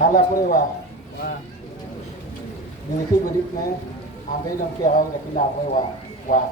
Ala kurewa. Niliki gudit me ambil dong kira orang kena kurewa. Wah.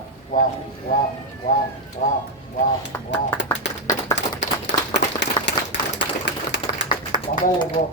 Sampai lebo.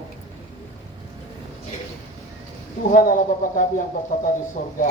Tuhan adalah Bapa kami yang bertata di surga.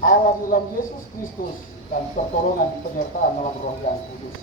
Allah dalam Yesus Kristus dan pertolongan penyertaan dalam Roh yang Kudus.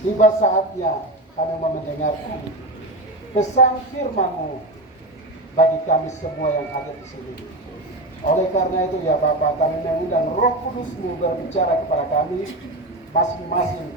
Tiba saatnya kami mendengarkan pesan firman-Mu bagi kami semua yang ada di sini. Oleh karena itu ya Bapa, kami mengundang Roh Kudus-Mu berbicara kepada kami masing-masing.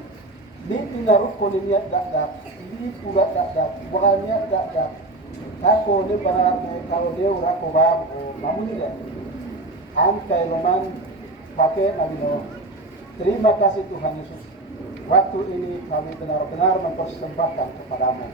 Lipi naruko ni niat dak, lipi dak, bukan niat dak. Ako ni benar kalau dia urako bab, namun ini angkai roman pakai nabino. Terima kasih Tuhan Yesus. Waktu ini kami benar-benar mempersembahkan kepadamu.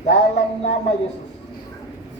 Dalam nama Yesus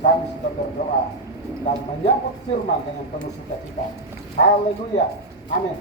kami sudah berdoa dan menyambut firman dengan penuh sukacita. Haleluya. Amin.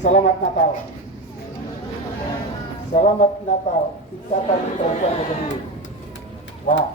Selamat Natal. Selamat Natal. Ikatan perempuan begini. Wah.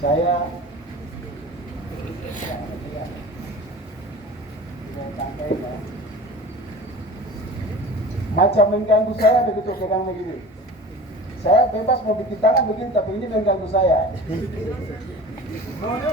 Saya macam mengganggu saya begitu pegang begini. Saya bebas mau bikin tangan begini, tapi ini mengganggu saya. Boleh.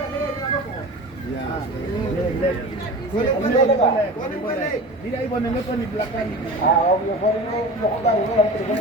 Tidak ibu nengok di belakang. Om yo boleh lo kota ini orang terus.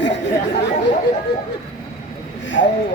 Ayo.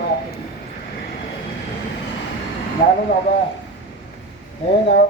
Lalu apa?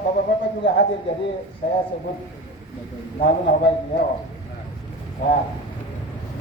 Bapak-bapak juga hadir, jadi saya sebut lalu apa dia? Wah,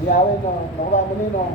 dia orang menino.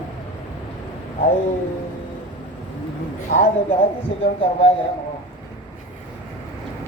Ada ganti segala karbaya.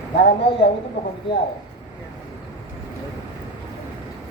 Kalau ya itu pokoknya.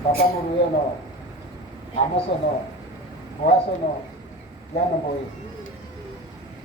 Bapak muruyo no, Amos no, Boaso no, ya no voy.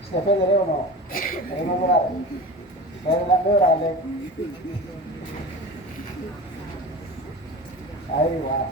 Stephen Reo no, no morar. Pero la peor ale. Ay wah.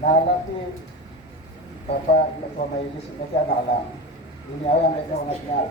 Nalati Bapak ketua majelis mereka nalang. Ini yang mereka nak.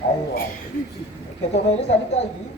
Ayo. Ketua majelis ada lagi?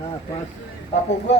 Pas. Tapi gue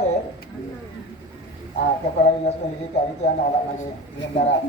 kepala dinas pendidikan itu anak-anak mana yang darat.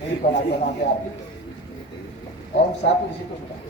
Ini pengajaran biar. Om satu di situ sudah.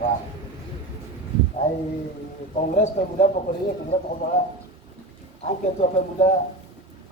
Wah. Kongres pemuda pokoknya ketua pemuda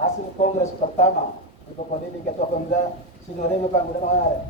hasil kongres pertama di pokoknya ketua pemuda Sinore Pemuda mana?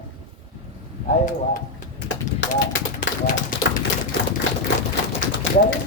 Ayo wah. Jadi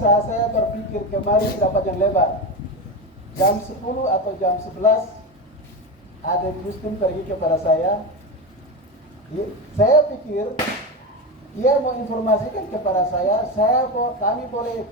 saya berpikir kemarin dapat yang lebar. Jam 10 atau jam 11 ada Kristen pergi kepada saya. Saya pikir dia mau informasikan kepada saya kami boleh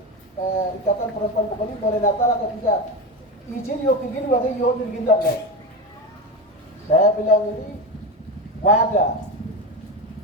ikatan perempuan pokoknya boleh Natal atau tidak. Izin yo kegini waktu yo tidak lah. Saya bilang ini wadah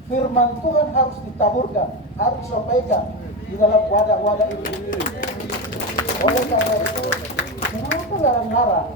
firman Tuhan harus ditaburkan, harus disampaikan di dalam wadah-wadah ini. Oleh karena itu, kenapa larang-larang?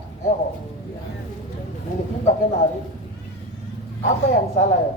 Ini pakai nari. Apa yang salah ya?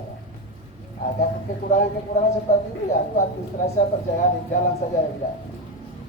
Ada kekurangan seperti itu ya, itu administrasi perjalanan jalan saja ya tidak.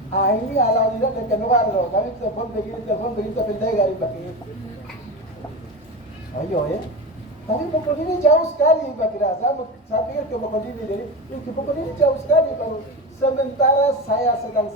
Ini ala tidak terkenuar loh. Kami telepon begini tapi tidak gari pakai. Ayo ya. Tapi pokok ini jauh sekali Pak Kira. Saya pikir ke pokok ini jadi pokok ini jauh sekali baru. Sementara saya sedang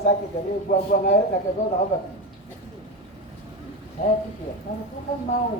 sakit. Jadi buang-buang air nak ke bawah apa? Saya pikir kalau Tuhan mau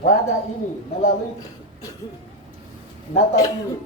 wadah ini melalui Natal ini,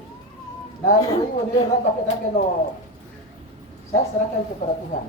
saya serahkan kepada Tuhan.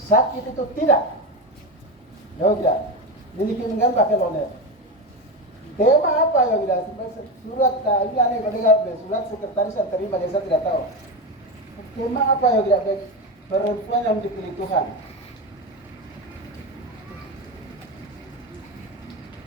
Sakit itu tidak. Ya tidak. Jadi kita pakai loner. Tema apa ya tidak? Surat ini aneh mendengar surat sekretaris yang terima saya tidak tahu. Tema apa ya tidak? Perempuan yang dipilih Tuhan.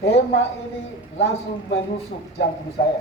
tema ini langsung menusuk jantung saya.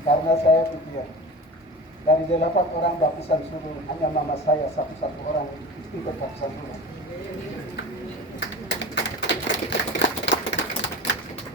Karena saya pikir dari 8 orang baptisan sulung hanya mama saya satu-satu orang ikut baptisan sulung.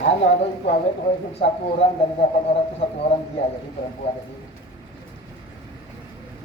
Anak itu awet itu 1 orang dari 8 orang itu 1 orang dia jadi perempuan ini.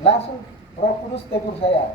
Langsung Roh Kudus tegur saya,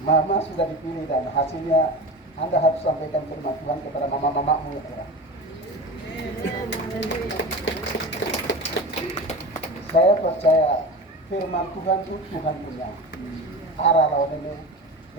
mama sudah dipilih dan hasilnya Anda harus sampaikan firman Tuhan kepada mama-mamamu ya kira. Saya percaya firman Tuhan itu Tuhan punya arah lawan ini.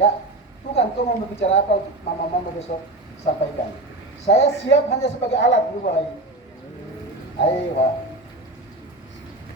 Ya Tuhan, kau mau berbicara apa untuk mama-mama besok sampaikan. Saya siap hanya sebagai alat luar lagi. Ayo,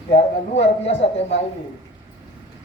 ya luar biasa tema ini.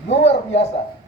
Luar biasa.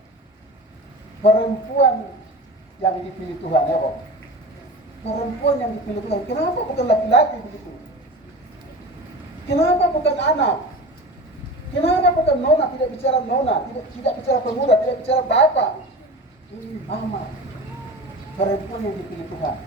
Perempuan yang dipilih Tuhan ya kok. Perempuan yang dipilih Tuhan. Kenapa bukan laki-laki begitu? Kenapa bukan anak? Kenapa bukan nona? Tidak bicara nona, tidak bicara pemuda, tidak bicara bapak. Ini mama. Perempuan yang dipilih Tuhan.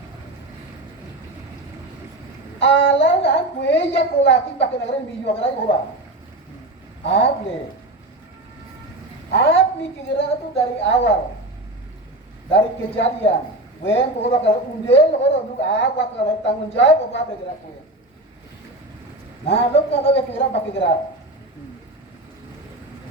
Alang kue yang laki pakai negara bijuang lagi coba. Able. Abni kira itu dari awal, dari kejadian. Wen orang kalau undel orang nuk apa kalau tanggung jawab apa bergerak kue. Nah, lo kalau kira pakai gerak,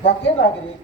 pakai lagi.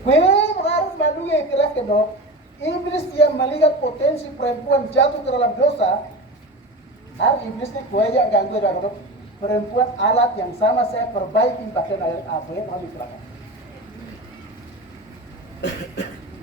Kue harus malu ya kira kedok. Iblis yang melihat potensi perempuan jatuh ke dalam dosa. Hari iblis ni kue yang ganggu dengan perempuan alat yang sama saya perbaiki pakai air apa yang kami kelakukan.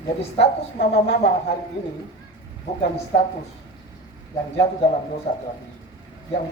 Jadi status mama-mama hari ini bukan status yang jatuh dalam dosa, tapi yang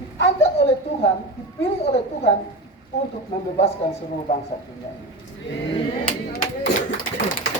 diangkat oleh Tuhan, dipilih oleh Tuhan untuk membebaskan seluruh bangsa dunia ini.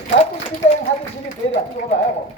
Status kita yang hadir sini beda, coba ya kok.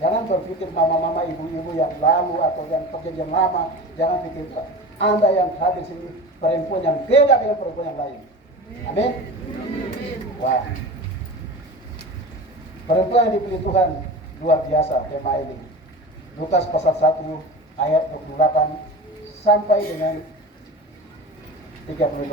Jangan berpikir mama-mama, ibu-ibu yang lalu atau yang perjanjian lama, jangan pikir Anda yang hadir sini perempuan yang beda dengan perempuan yang lain. Amin. Wah. Perempuan yang dipilih Tuhan luar biasa tema ini. Lukas pasal 1 ayat 28 sampai dengan 38.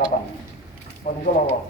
Pondolo.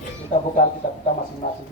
Kita buka Alkitab kita masing-masing.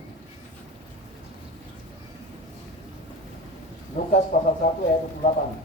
Lukas pasal 1 ayat 28.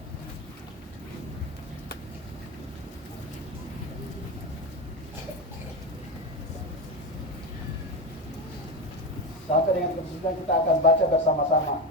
Sampai dengan ke-9 kita akan baca bersama-sama.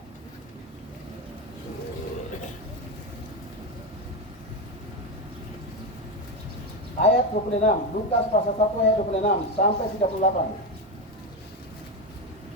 Ayat 26, Lukas pasal 1 ayat 26 sampai 38.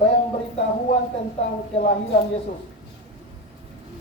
Pemberitahuan tentang kelahiran Yesus.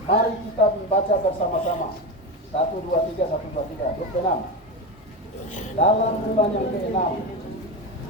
Mari kita membaca bersama-sama. 1, 2, 3, 1, 2, 3, 26. Dalam bulan yang ke-6,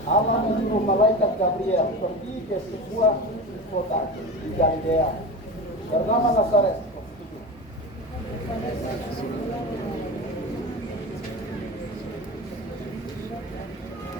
Allah menyuruh malaikat Gabriel pergi ke sebuah kota di Galilea bernama Nazaret.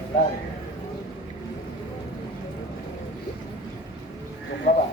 Dan berapa?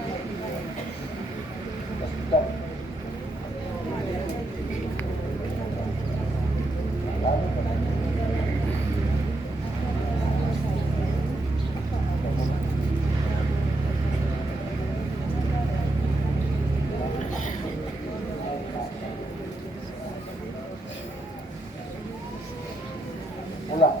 Ulang.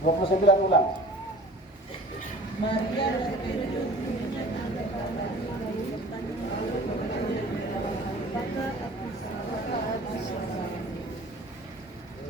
29 ulang. Maria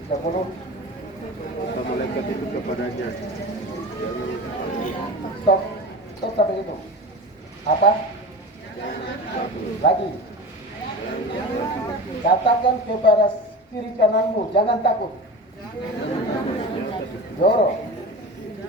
Kata malaikat itu kepadanya. Stop sampai itu. Apa? Lagi. Katakan kepada kiri kananmu, jangan takut. Joro.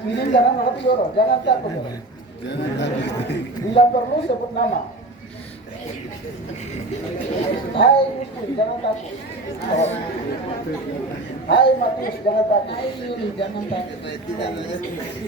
Kiri kanan tapi joro, jangan takut. Jangan takut. Bila perlu sebut nama. Hai Muslim, jangan takut. Hai Matius, jangan takut. Hai Yuli, jangan takut.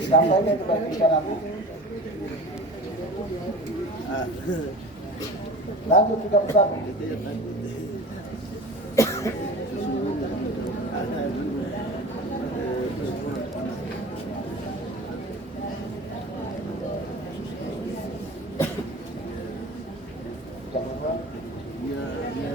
Sampaikan kebaikan aku. Lanjut juga pertama.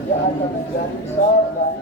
Dia akan menjadi besar dan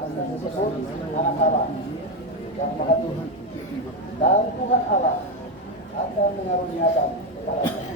akan disebut anak Allah yang Maha Tuhan. Dan Tuhan Allah akan mengaruniakan kepadanya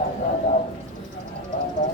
kata tahu Bapa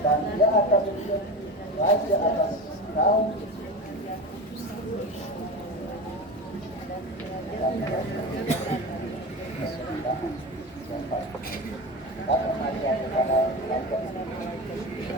dan dia akan menjadi raja atas kaum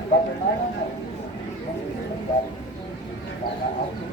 bagaimana mencari karena aku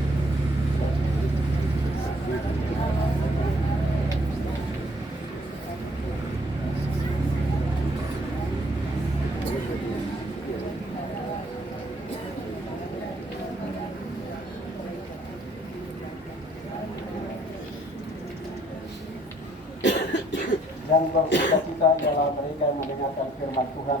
dan bersukacita ialah mereka yang mendengarkan firman Tuhan,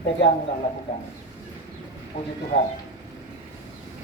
pegang dan lakukan. Puji Tuhan.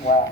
Wah,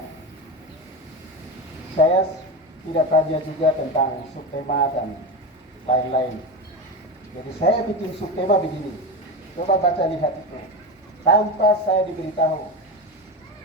saya tidak tanya juga tentang subtema dan lain-lain. Jadi saya bikin subtema begini. Coba baca lihat itu. Tanpa saya diberitahu,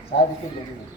saya bikin begini.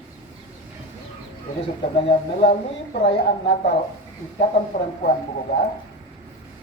Jadi subtemanya melalui perayaan Natal Ikatan Perempuan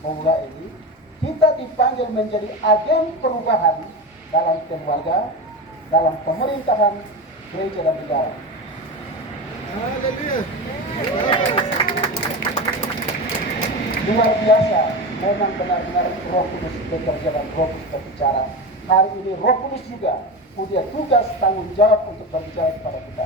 Boga ini, kita dipanggil menjadi agen perubahan dalam keluarga, dalam pemerintahan, gereja dan negara. Luar biasa, memang benar-benar Roh Kudus bekerja dan Roh Kudus berbicara. Hari ini Roh Kudus juga punya tugas tanggung jawab untuk berbicara kepada kita.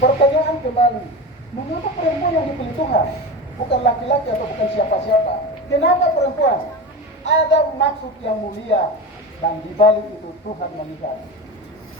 Pertanyaan kembali, mengapa perempuan yang dipilih Tuhan? Bukan laki-laki atau bukan siapa-siapa. Kenapa perempuan? Ada maksud yang mulia dan di balik itu Tuhan melihat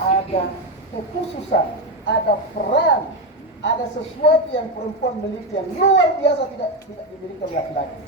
ada kekhususan, ada peran, ada sesuatu yang perempuan miliki yang luar biasa tidak dimiliki oleh laki-laki.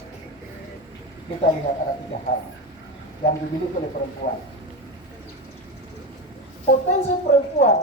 Kita lihat ada 3 hal yang dimiliki oleh perempuan. Potensi perempuan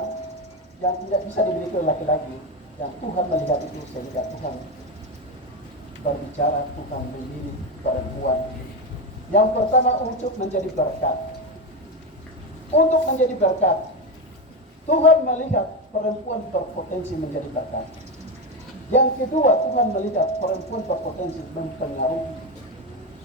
yang tidak bisa dimiliki oleh laki-laki, yang Tuhan melihat itu sehingga Tuhan berbicara, Tuhan memilih perempuan. Yang pertama untuk menjadi berkat. Untuk menjadi berkat, Tuhan melihat perempuan berpotensi menjadi berkat. Yang kedua, Tuhan melihat perempuan berpotensi mempengaruhi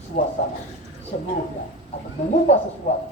suasana seluruhnya atau mengubah sesuatu.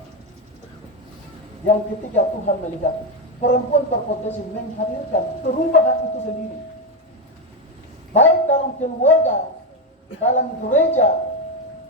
Yang ketiga, Tuhan melihat perempuan berpotensi menghadirkan perubahan itu sendiri. Baik dalam keluarga, dalam gereja,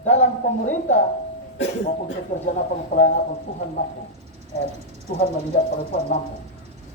dalam pemerintah, maupun pekerjaan apa pelayanan apa, Tuhan mampu. Tuhan melihat perempuan mampu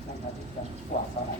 menghadirkan suasana.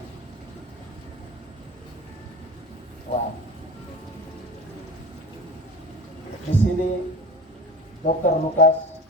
Wow. Di sini Dr. Lukas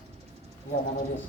yang menulis,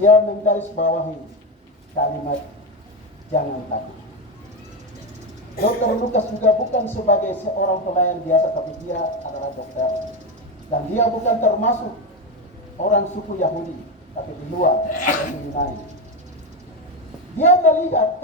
dia menggarisbawahi kalimat jangan takut. Dr. Lukas juga bukan sebagai seorang pelayan biasa, tapi dia adalah dokter. Dan dia bukan termasuk orang suku Yahudi, tapi di luar, dari Yunani. Dia melihat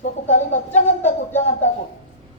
suatu kalimat, jangan takut, jangan takut.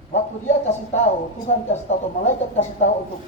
Waktu dia kasih tahu, Tuhan kasih tahu, atau malaikat kasih tahu untuk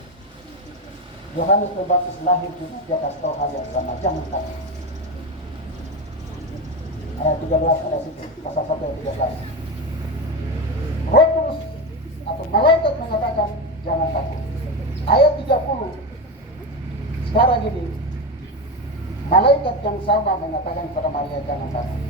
Yohanes Pembaptis lahir juga, dia kasih tahu hal yang sama, jangan takut. Ayat 13 ada situ, pasal 1 ayat 13. Roh Kudus atau malaikat mengatakan jangan takut. Ayat 30 sekarang ini malaikat yang sama mengatakan kepada Maria jangan takut.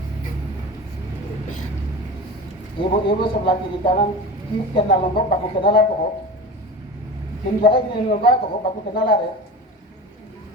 Ibu-ibu sebelah kiri kanan kenal lombok, baku kenal apa? Kini gini lombok apa? Baku kenal ada.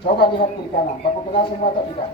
Coba lihat kiri kanan, baku kenal semua atau tidak?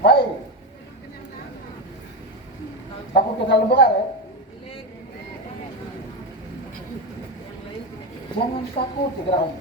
Baik. Baku kenal lombok ada. Jangan takut,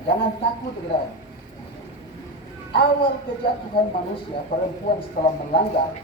jangan takut, awal kejatuhan manusia, perempuan setelah melanggar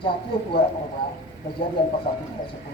jatuh ke orang Kejadian pasal 3 ayat 10.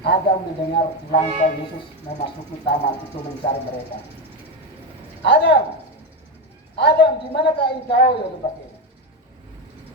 Adam mendengar langkah Yesus memasuki taman itu mencari mereka. Adam, di manakah engkau ya dipakai?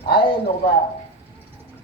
Ayo noba,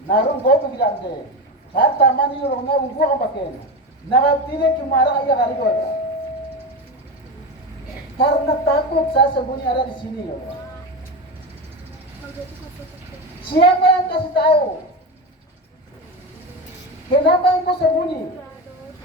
narung kau bilang deh, kata mani orang mau gua pakai. Narapine cumara ayah kali gua. Karena takut saya sembunyi ada di sini ya. Siapa yang kasih tahu? Kenapa engkau sembunyi?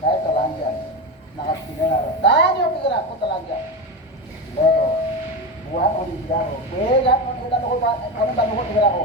Saya telanjang. Nakapine nara. Tanya pikir aku telanjang. Lalu, buat mau dibilang, beda mau kita nukut pikir aku.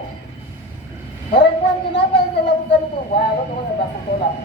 Perempuan kenapa engkau lakukan itu? Wah, lo tuh yang baku tolak.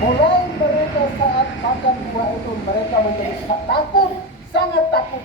Mulai mereka saat makan buah itu mereka menjadi takut, sangat takut.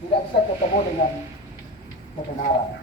Tidak bisa ketemu dengan kebenaran.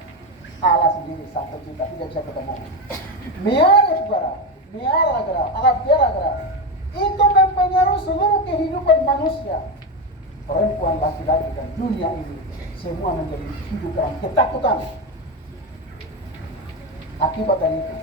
Allah sendiri satu juta tidak bisa ketemu. Miara gara, itu mempengaruhi seluruh kehidupan manusia. Perempuan, laki-laki dan dunia ini semua menjadi hidup dalam ketakutan. Akibat dari itu,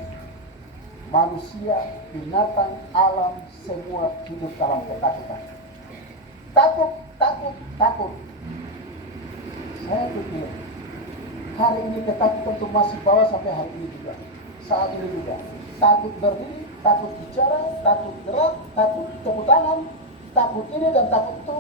manusia, binatang, alam, semua hidup dalam ketakutan. Takut. Saya pikir hari ini ketakutan itu masih bawa sampai hari ini juga. Saat ini juga. Takut berdiri, takut bicara, takut gerak, takut tepuk tangan, takut ini dan takut itu.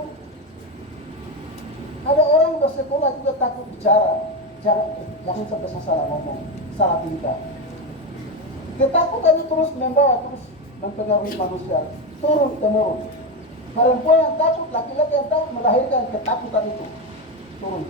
Ada orang bersekolah juga takut bicara. Jangan sampai salah ngomong, salah tingkah. Ketakutan itu terus mempengaruhi manusia, turun temurun. Perempuan yang takut, laki-laki yang takut melahirkan ketakutan itu. Turun.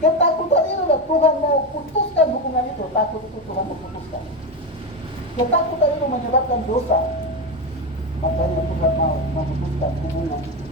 Ketakutan itu Tuhan mau putuskan hubungan itu, takut itu Tuhan mau putuskan. Ketakutan itu menyebabkan dosa. Makanya Tuhan mau memutuskan hubungan itu.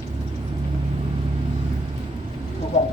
Tuhan.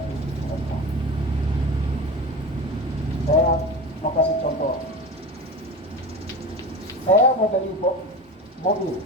Saya mau kasih contoh. Saya mau beli mobil.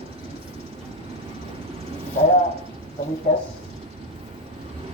Saya beli cash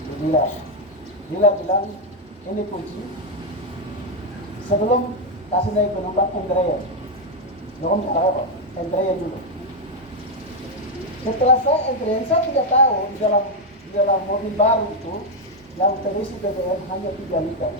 di dealer. Dealer bilang ini kunci. Sebelum kasih naik penumpang entreya. Jangan cara apa? Entreya dulu. Setelah saya entreya, saya tidak tahu di dalam mobil baru itu yang terisi BBM hanya 3 liter.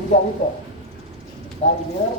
3 liter dari dealer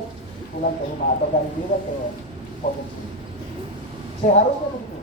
pulang ke rumah atau dari dealer ke potensi. Seharusnya begitu.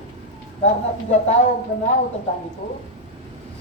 Karena tidak tahu kenal tentang itu,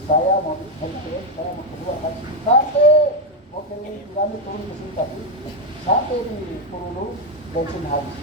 saya mau keluar lagi sampai hotel ini kami turun ke sini tadi sampai di Purulu bensin habis.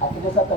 Akhirnya saya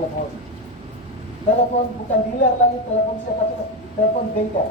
telepon bukan dealer lagi, telepon siapa kita, telepon bengkel.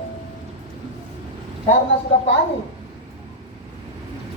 Karena sudah panik,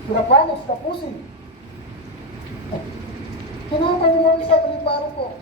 sudah pusing. Kenapa ini mau bisa beli baru kok?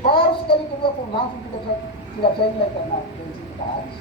Baru sekali kedua pun langsung tidak saya nilai karena bensin kita habis.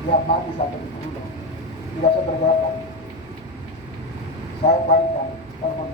Dia mati sampai di Purulu, tidak bisa bergerak lagi. Saya balikkan telepon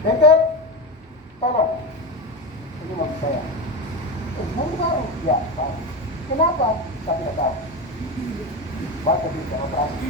bengkel, tolong, ini mobil saya. Mobil baru? Ya, baru. Kenapa? Saya tidak tahu. Baca di operasi.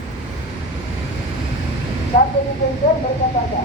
Sampai di bengkel mereka tanya,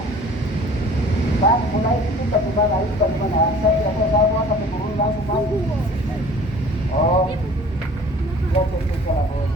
Pak, mulai itu bagaimana? Saya tidak tahu, saya mau sampai Purulu langsung mati. Oh, dia cek salah bos.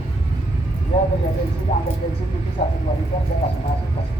Dia beli bensin, ambil bensin itu 1-2 liter, saya kasih masuk, kasih.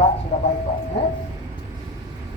Pak, sudah baik Pak.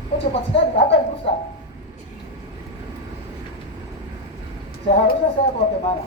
Kok cepat sekali, apa yang rusak? Seharusnya saya bawa ke mana?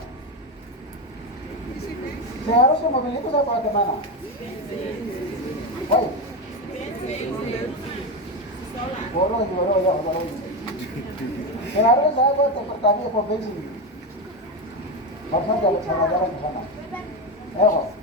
Seharusnya mobil itu saya bawa ke mana? Baik. Borong. Seharusnya saya bawa ke Pertamina pom bensin. Harusnya jalan ke sana. Ayo.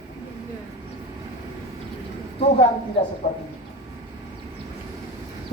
Tuhan tidak seperti itu.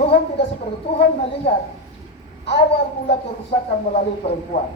Tuhan tidak seperti itu. Tuhan melihat awal mula kerusakan melalui perempuan.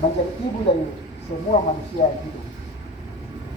Menjadi ibu dari semua manusia yang hidup.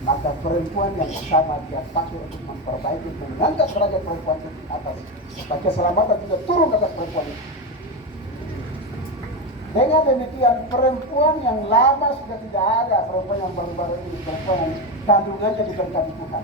Maka perempuan yang pertama dia pakai untuk memperbaiki, mengangkat derajat perempuan itu ke atas. Maka keselamatan juga turun ke atas perempuan itu. Dengan demikian perempuan yang lama sudah tidak ada, perempuan yang baru-baru ini, perempuan yang kandungannya diberkati Tuhan.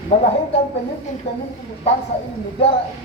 Melahirkan pemimpin-pemimpin bangsa ini, negara ini,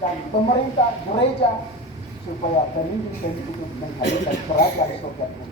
dan pemerintah, gereja, supaya pemimpin-pemimpin itu menghadirkan kerajaan surga itu.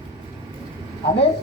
Amin.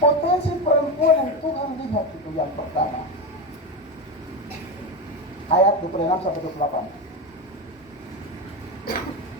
Potensi perempuan yang Tuhan lihat itu yang pertama. Ayat 26 sampai 28.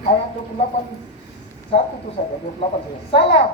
Ayat 28 satu itu saja, 28 saja. Salam,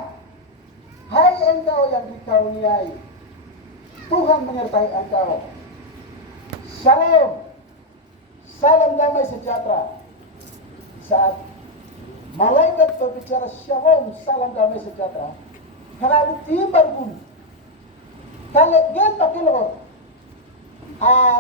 hai engkau yang dikaruniai, Tuhan menyertai engkau. Shalom, salam damai sejahtera. Saat malaikat berbicara shalom, salam damai sejahtera, karena tiba pun kalau gen pakai loh,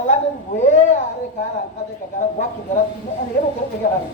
lalu are karang kata karang waktu karang ini kan kerja karang.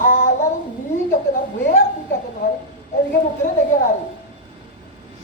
Lalu ni kata hari, ini kan kerja hari.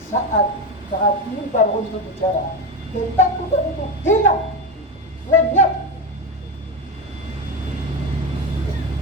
Saat tiba untuk bicara, ketakutan itu hilang, lenyap.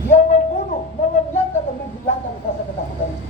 Dia membunuh, melenyapkan dan menghilangkan rasa ketakutan itu.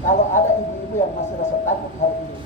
Kalau ada ibu-ibu yang masih rasa takut hari ini,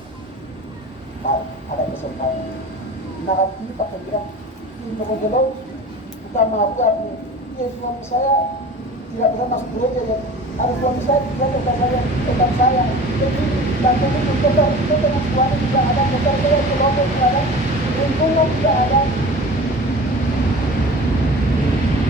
ada kesempatan. Nanti pakai bilang, ini mau gelap, kita maafkan nih. Ya suami saya tidak bisa masuk gereja ya. Ada suami saya tidak tetap saya. Jadi bantuan itu tetap dengan suami tidak ada, tetap saya keluarga tidak ada, lingkungan tidak ada.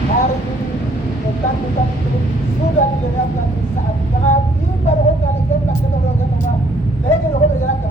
Hari ini ketakutan itu sudah dilenyapkan saat kami pada kali ini masih ada orang yang mereka orang berjalan ke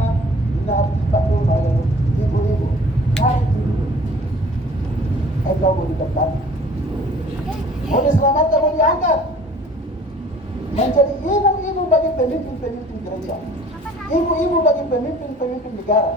harus ibu-ibu hari ini engkau mau diberkati, mau diselamatkan, mau diangkat menjadi ibu-ibu bagi pemimpin-pemimpin gereja, ibu-ibu bagi pemimpin-pemimpin negara.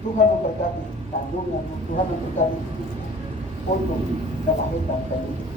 Tuhan memberkati tanggungan, Tuhan memberkati untuk melahirkan pemimpin.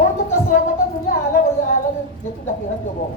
Untuk keselamatan dunia Allah itu dah kira coba.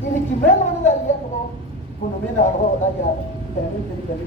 Ini gimana mana dah lihat coba. Fenomena roh daya pemimpin kami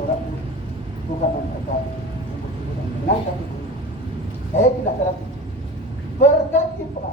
orang Tuhan memberkati, mengangkat itu. Kita kerati berkat kita.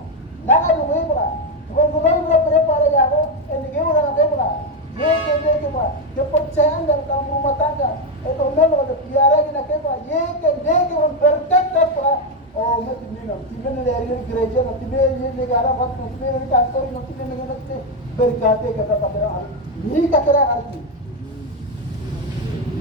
Nak ada wibra. Bukan prepare ya lo. Ini kita orang wibra. Ye kita kepercayaan dalam rumah tangga. Itu memang ada piara kita kita. Ye kita berkat kita. Oh, mesti minum. Tidak dari gereja, tidak negara, tidak dari kantor, tidak berkati kata kata hari. Ini kata arti.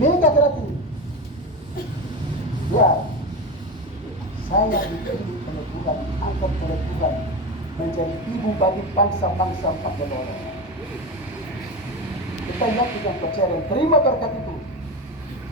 Ini kata arti. Ya, saya dipilih oleh Tuhan, angkat oleh Tuhan menjadi ibu bagi bangsa-bangsa Pagelora. Kita yakin dan percaya dan terima berkat itu.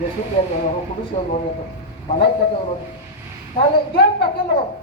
Yesus yang Roh Kudus yang malaikat yang Roh. Kalau gen pakai lo,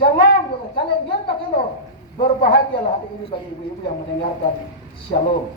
shalom. Kalau gen pakai lo, berbahagialah hari ini bagi ibu-ibu yang mendengarkan shalom.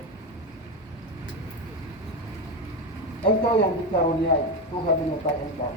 Engkau yang dikaruniai, Tuhan menyertai engkau.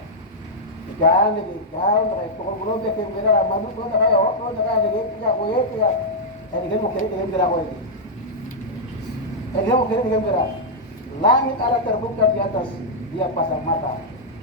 Jangan lagi, jangan mereka. Kalau belum dia kembali, manu pun tak kaya, pun tak kaya lagi. Tidak, boleh tidak. Ini kan mungkin dengan gerak lagi. Ini kan mungkin dengan gerak. Langit ada terbuka di atas, dia pasang mata.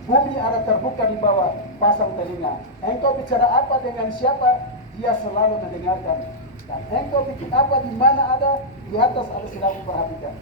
Bumi ada terbuka di bawah, pasang telinga. Engkau bicara apa dengan siapa, dia selalu mendengarkan. Dan engkau bikin apa di mana ada, di atas ada selalu perhatikan.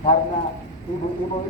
Karena ibu-ibu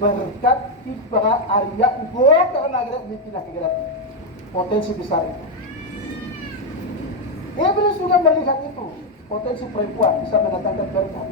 berkat tiba Arya gue karena gerak dipindah ke gerak. Potensi besar itu. Iblis juga melihat itu. potensi perempuan bisa mendatangkan berkat.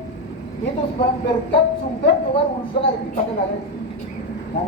Itu sebab berkat sumber keluar urusan dipakai lagi. Nah,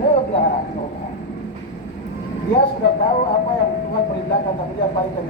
dia sudah tahu apa yang Tuhan perintahkan, tapi dia baikkan.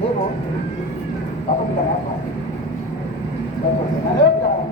Hero, Bapak bilang apa? Betul. Nah, dia bilang,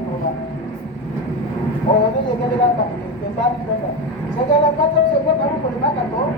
oh, ini dia bilang apa? Kembali saja. Segala macam semua kamu boleh makan, toh?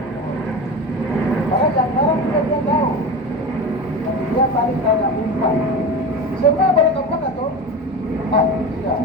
Karena jangan juga dia tahu. Dia paling banyak umpan. Semua boleh kamu makan, toh? Ah, tidak.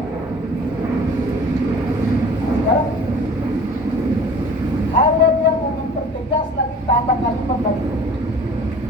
Sekarang kalau dia mau mempertegas lagi, tambah kalimat lagi.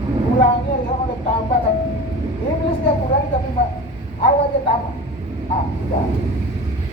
Kurangnya dia oleh tambah lagi. Iblis dia kurangi tapi awal dia tambah. Ah, tidak.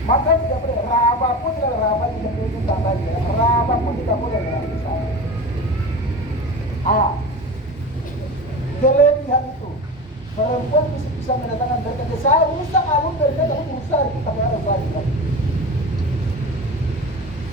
Maka tidak boleh. Raba pun tidak raba tidak boleh tambah. Raba pun tidak boleh bisa. Ah, kelebihan itu. Perempuan bisa mendatangkan berkat. Saya rusak alun berkat, tapi rusak kita harus lagi.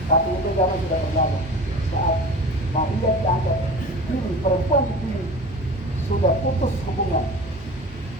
Tapi itu zaman sudah berlalu. Saat Maria diangkat, ini perempuan dipilih sudah putus hubungan.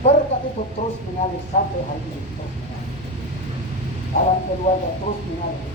Berkat itu terus mengalir sampai hari ini. Terus mengalir. Alam keluarga terus mengalir.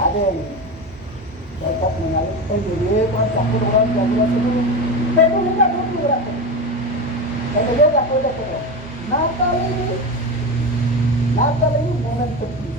Ada yang berkat mengalir. Orang campur orang jalan semua. Tapi tidak boleh berkat. Kalau dia tak boleh berkat. Natal ini momen tertentu.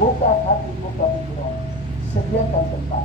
Buka hati, buka pikiran, sediakan tempat.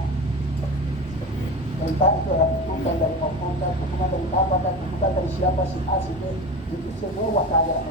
Tempat itu adalah bukan dari pemerintah, bukan dari apa, bukan dari siapa si asli itu semua wakagar.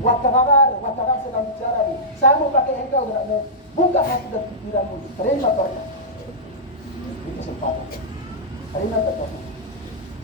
Wakagar sedang bicara ni. Saya mau pakai engkau berada. Buka hati dan pikiranmu, terima berkat. Itu kesempatan. Terima berkat.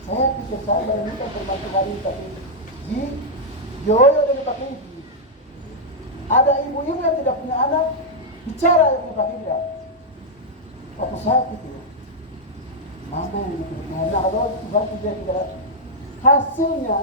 Saya pikir saya baru minta bermatu hari tapi di yoyo dari pakai ini. Ada ibu-ibu yang tidak punya anak, bicara yang pakai dia. Tapi saya pikir, mama yang diberkati. Nah, kalau Tuhan tidak hasilnya,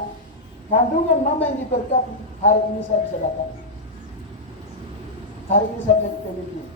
kandungan mama yang diberkati, hari ini saya bisa dapat. Hari ini saya menjadi pemimpin.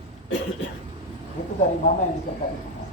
Itu dari mama yang diberkati Tuhan.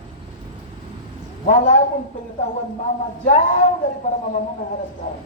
Walaupun pengetahuan mama jauh daripada mama-mama yang ada sekarang.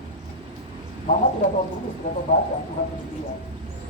Mama tidak tahu tulis, tidak tahu baca, Tuhan itu dia.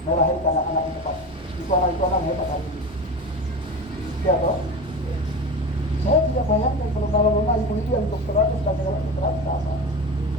Melahirkan anak-anak yang tepat. Itu anak hebat hari ini. Ya toh? Saya tidak bayangkan kalau mama ibu-ibu yang dokteran dan segala dokteran apa.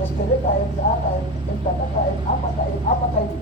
SPD, KMSA, KMKK, apa ini.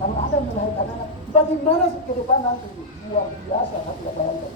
Kalau ada melahirkan anak, bagaimana ke depan nanti? Luar biasa, saya tidak bayangkan.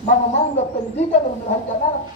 Mama berpendidikan dan melahirkan anak,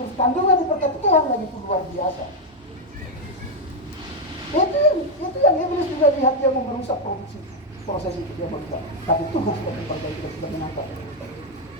terus kandungan diberkati Tuhan lagi itu luar biasa. Itu yang iblis juga lihat dia mau merusak proses itu dia merusak. Tapi Tuhan sudah memperbaiki dan sudah mengangkat.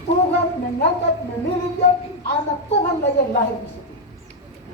Tuhan mengangkat, memiliki anak Tuhan lagi yang lahir di situ.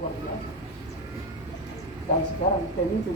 Luar biasa. Dan sekarang pemimpin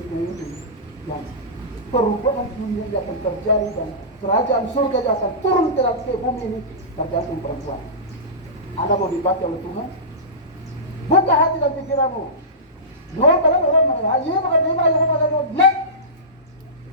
yang perubahan dunia yang akan terjadi dan kerajaan surga yang akan turun ke bumi ini tergantung perempuan. Anda mau dipakai oleh Tuhan? Buka hati dan pikiranmu. Orang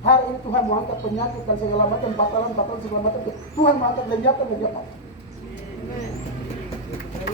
hari ini Tuhan mau angkat penyakit dan segala macam batalan segala macam. Tuhan mau angkat lenyapkan.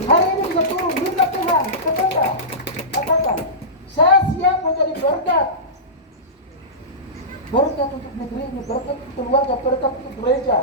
Hari ini bisa turun, minta Tuhan, katakan, saya siap menjadi berkat. Berkat untuk negeri ini, berkat untuk keluarga, berkat untuk gereja.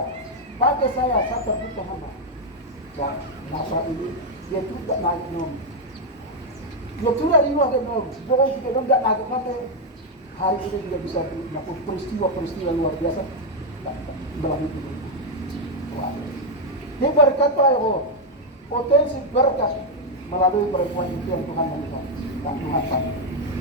Pakai saya terbuka hamba. Dan masa ini dia tidak naik nom. Dia sudah riwah dan nom. Jangan jika nom tidak naik nanti hari ini dia bisa melakukan peristiwa luar biasa melalui itu. Dia berkata potensi berkat melalui perempuan itu yang Tuhan berikan dan Tuhan pakai.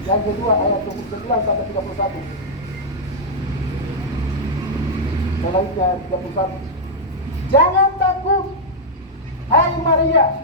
Yang kedua ayat 29 sampai 31. Selanjutnya 31. Jangan takut, hai Maria,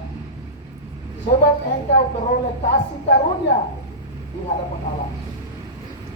sebab engkau beroleh kasih karunia di hadapan Allah.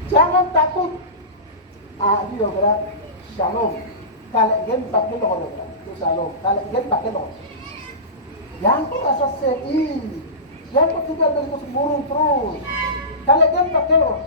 Jangan takut. Dia berat shalom. Kalau ingin pakai loh, itu shalom. Kalau ingin pakai loh. Yang rasa sedih, yang tinggal terus burung terus. Kalau ingin pakai loh.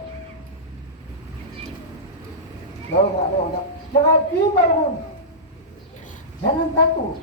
Jangan bimbang. Jangan takut.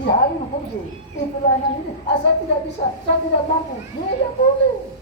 Iya, ini pergi. Pelayanan ini, saya tidak bisa, saya tidak mampu. Ya boleh.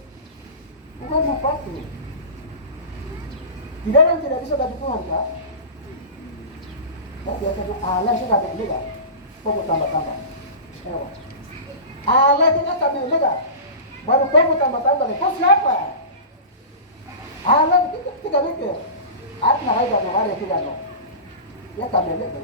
Bukan membantu. Tidak yang tidak bisa bagi Tuhan, Kak. Ya, biasanya Allah sih nggak ada lega. Kok tambah-tambah. Allah itu nggak ada lega. Baru kamu tambah-tambah. Kau siapa? Allah itu tidak mikir. Aku nak ada nomor yang tidak ada. Ya kami lega.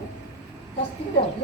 Pasti tidak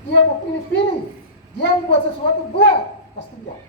dia mau pilih-pilih. Dia membuat sesuatu buat. Pasti tidak.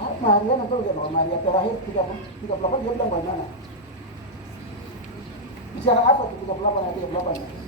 Maria nanti udah Maria terakhir 38 dia bilang bagaimana? Bicara apa tuh 38 ayat 38?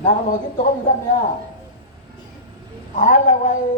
Nah kalau begitu kan bilang ya, ala wae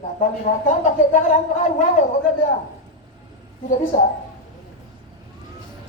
Natali makan pakai tangan pakai wow, udah bilang tidak bisa.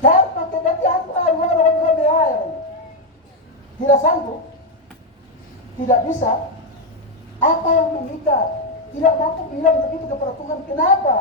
Dan pakai bagian pakai wow, udah bilang tidak sanggup, tidak bisa. Apa yang mengikat? Tidak mampu bilang begitu kepada Tuhan. Kenapa?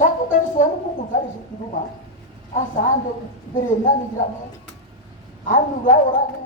Takut tadi suami pukul kali di rumah. Ando berenang tidak mau. Anu lah orangnya.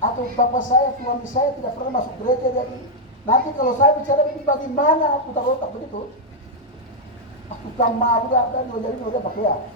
Atau bapak saya, suami saya tidak pernah masuk gereja jadi. Nanti kalau saya bicara begini bagaimana aku tak begitu? Aku kan malu dan jadi udah pakai.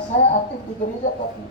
Saya aktif di gereja tapi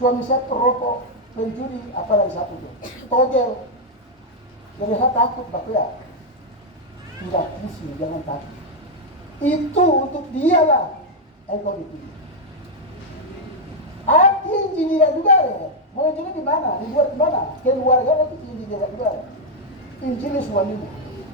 suami saya perokok, penjudi, apa lagi satu itu, togel. Jadi saya takut pakai. Tidak pusing, jangan takut. Itu untuk dia lah. Engkau dipilih. Arti injilnya juga ya. Mau injilnya di mana? Dibuat di mana? Keluarga itu injilnya juga. Injilnya suamimu,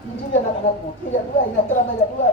injilnya anak-anakmu. Tidak juga, tidak terang tidak juga.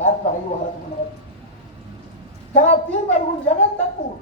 Saat pakai dua hal itu. Kalau tiba baru jangan takut.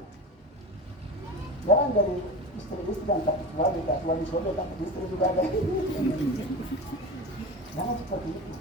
Jangan dari istri-istri yang takut suami takut istri juga ada. Jangan seperti itu.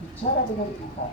Bicara dengan Tuhan.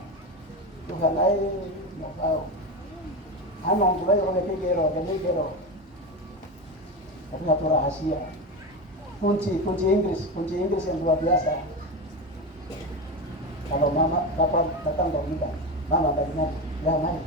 Tuhan lain nggak tahu. Anong tulay orang gero. Tapi satu rahasia. Kunci Inggris yang luar biasa. Kalau mama, bapak datang dari kita, mama bagaimana? Ya mari.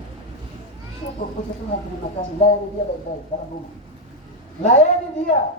Syukur puji Tuhan, terima kasih. Layani dia baik-baik dalam rumah. Layani dia.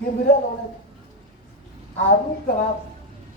Gembira oleh Abu kerap.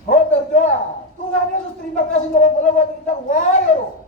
Oh berdoa. Tuhan Yesus terima kasih bahwa kita wayo.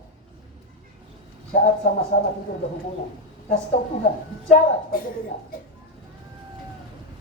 Saat sama-sama kita berhubungan. Kasih tahu Tuhan, bicara seperti dia.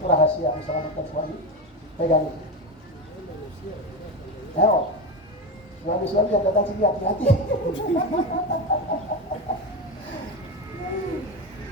Rahasia menyelamatkan suami. Pegang itu. Ayo. Suami-suami yang datang sini hati-hati.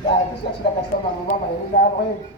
Nah, itu saya sudah kasih tahu mama-mama ini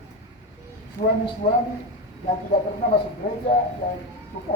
suami-suami yang tidak pernah masuk gereja, yang suka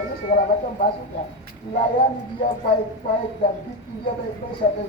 ini segala macam masuk ya. Layani dia baik-baik dan bikin dia baik-baik sampai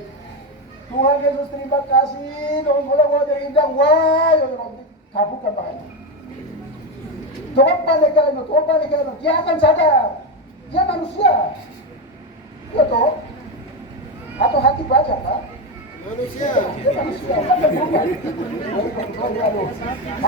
Tuhan Yesus terima kasih. Dong bola dari indah, wah, kabulkan bahaya. Tuhan panik kalau dia akan sadar. Dia manusia. Iya toh? Atau hati baca, Pak? Manusia. Dia manusia.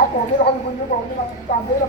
Aku ini kalau bunyi kau ini masih tampil.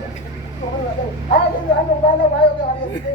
Ini anu bala ayo ke hari ini.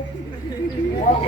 Wah.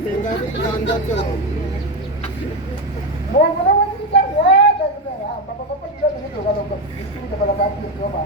Tinggal ditandat ke. Mau melawan ini kan wah kan. Bapak-bapak juga begitu kalau istri kepada bapak itu apa?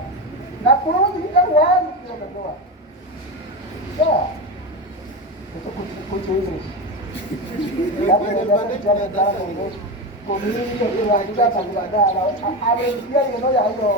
Nah, pulang ini kan wah kita berdoa. Ya. Itu kunci Inggris. Tapi ada bicara dalam Inggris. Komisi yang juga tidak ada. Ada dia yang ya ayo.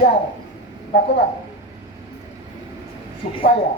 Ya, bakulah supaya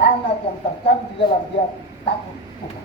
anak yang terkandung di dalam dia takut Tuhan.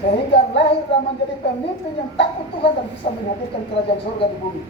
Sehingga lahir dan menjadi pemimpin yang takut Tuhan dan bisa menghadirkan kerajaan surga di bumi.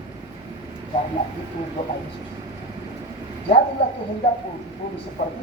Karena itu doa Yesus. Jadilah kehendakmu di bumi seperti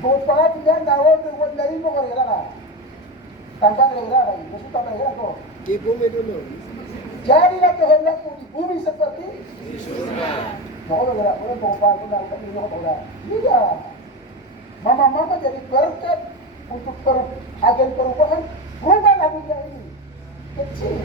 Bapak tidak nawar dengan dari mau kerja tanpa kerja lagi, mesti tanpa kerja kok. Di bumi dulu. Jadilah kehendakmu di bumi seperti Di surga. kalau gerak boleh Bapak tidak akan ingat orang. Tidak. Mama jadi berkat untuk agen perubahan. Rubahlah dunia ini kecil.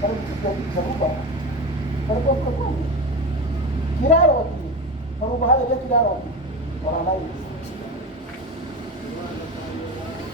Kalau tidak bisa berubah, perempuan tidak ada waktu ini. Perubahan dia tidak ada waktu orang lain.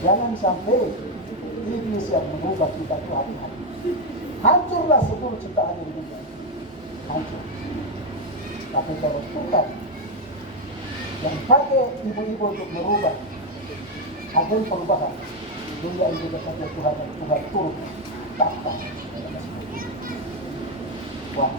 Jangan sampai iblis yang mengubah kita itu hati-hati. Hancurlah seluruh ciptaan ini. Hancur. Tapi kalau Tuhan yang pakai ibu-ibu untuk merubah agen perubahan, dunia ini juga saja Tuhan turun. Tak. Wah,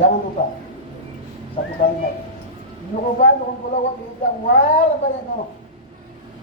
jangan lupa satu kalimat. Nuruban kulawat bilang war banyak no.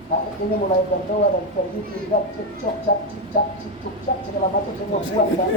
Nah, ini mulai berdoa dan terjadi dan cek segala macam semua buat dan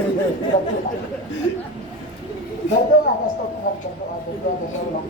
berdoa atas Tuhan berdoa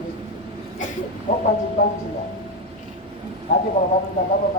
kok panci ya. Nanti kalau kamu tidak tahu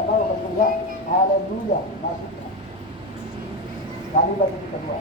ya, haleluya masuknya. Kalimat itu kedua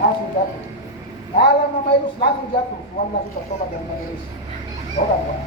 langsung jatuh. Dalam nama Yesus langsung jatuh. Tuhan langsung bertobat dan mengeris. Orang Pak,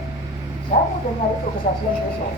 saya mau dengar itu kesaksian besok.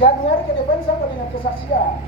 Januari ke depan saya mendengar kesaksian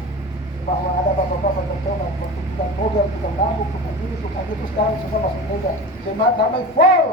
bahwa ada bapak-bapak bertobat, tukang mobil, tukang rambut, tukang ini, tukang itu sekarang semua masuk gereja. Jemaat damai full.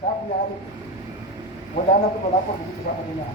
Saya punya adik. Mudah-mudahan aku melapor begitu sama dia.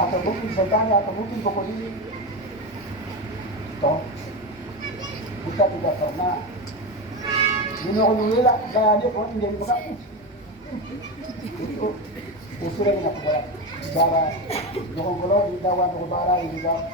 Atau mungkin setannya, atau mungkin pokoknya. Toh, kita tidak pernah minum dan dia orang yang buka itu usulan yang aku buat cara golong di dawan ubara di dalam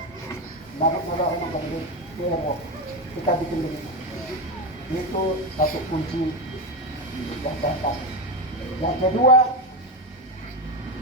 nabi orang berdiri demo kita bikin begitu itu satu kunci yang dasar. Yang kedua,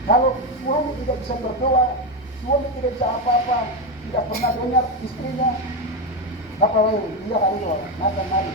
kalau suami tidak bisa berdoa, suami tidak bisa apa-apa, tidak pernah dengar istrinya apa lagi dia kali itu makan mari.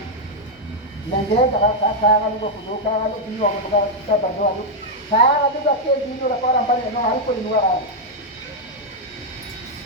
Yang dia kalau kudu kalau dia kita berdoa itu. Saya juga kayak gini lah orang banyak no hari pun di luar hari.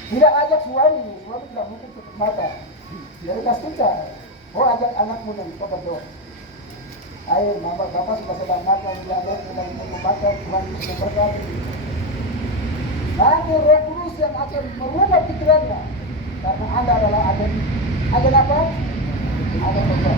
Tidak ajak suami tidak mungkin tutup mata. Jadi kasihkan. Oh ajak anakmu dan kau berdoa. Ayo mama bapak sudah sedang makan, sedang makan, Tuhan Yesus memberkati. Nanti Roh Kudus yang akan merubah pikirannya, karena Anda adalah agen apa? Agen berdoa.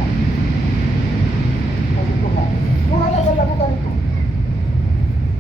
Puji Tuhan. Tuhan akan lakukan itu.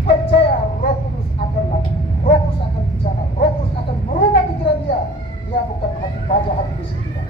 Percaya Roh Kudus akan lakukan. Roh Kudus akan bicara. Roh Kudus akan merubah pikiran dia. Dia bukan hati baja, hati besi dia.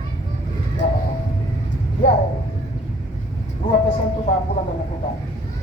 Dia dua pesan itu pulang dan lakukan.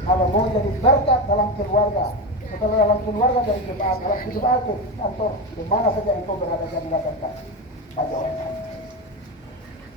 Kalau mau jadi berkat dalam keluarga, setelah dalam keluarga dari jemaat, dalam jemaat itu kantor, di mana saja engkau berada jadilah berkat. Pada orang lain.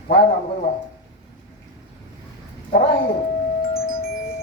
Mana terakhir,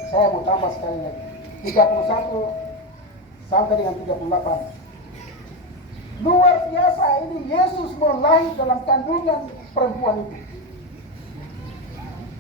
saya mau tambah sekali lagi. 31 sampai dengan 38. Luar biasa ini Yesus mau lahir dalam kandungan perempuan itu.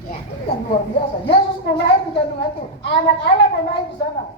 Ini yang luar biasa. Yesus mau lahir di kandungan itu. Anak Allah mau lahir di sana.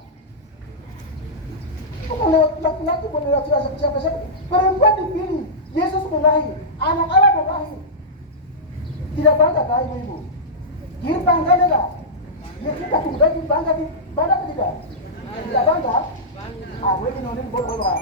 Bukan lewat laki-laki, bukan lewat siapa-siapa. Perempuan dipilih. Yesus mau lahir. Anak Allah mau lahir. Tidak bangga kah ibu-ibu? Kita bangga tidak? Ya kita sudah bangga tidak? Tidak bangga? Ah, boleh dinonin boleh.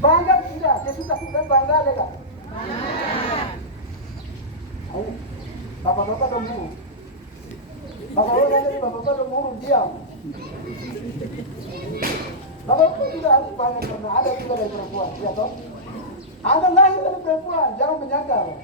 Bangga tidak? Ya sudah bangga tidak? Ayo, bapak-bapak dong muru. Bapak-bapak dong muru diam. Bapak-bapak tidak harus bangga karena ada juga dari perempuan, ya toh? Anda lahir dari perempuan, jangan menyangkal.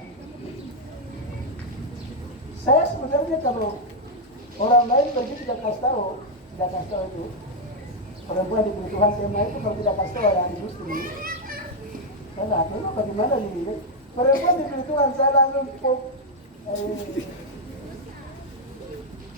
Saya sebenarnya kalau orang lain pergi tidak kasih tahu itu perempuan di Tuhan tema itu kalau tidak kasih tahu yang industri. Saya nggak tahu bagaimana ini. Perempuan di Tuhan saya langsung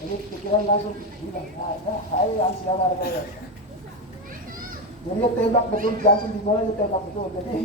ini pikiran langsung bilang, hai ansia warga ya. Jadi dia tembak betul jantung di bawah dia tembak betul. Jadi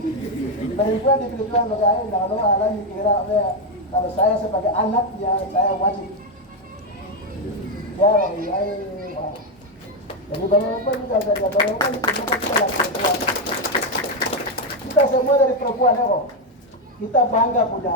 perempuan di Tuhan bagaimana nggak tahu alami kira kalau saya sebagai anak ya saya wajib. Ya, jadi bapak juga saja bapak itu kita lakukan. Kita semua dari perempuan ya kok. Kita bangga punya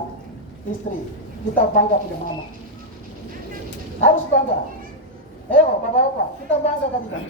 istri, kita bangga punya mama. Harus bangga. Bapak-bapak, kita bangga kan tidak?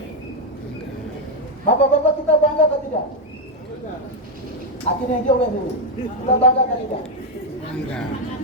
Bapak-bapak kita bangga kan tidak? Akhirnya dia oleh dulu. Kita bangga kan tidak?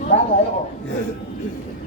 Bangga ya kok.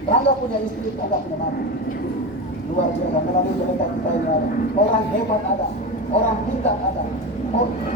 Bangga punya istri, bangga punya mama. Luar biasa. Melalui mereka kita ini ada. Orang hebat ada, orang pintar ada,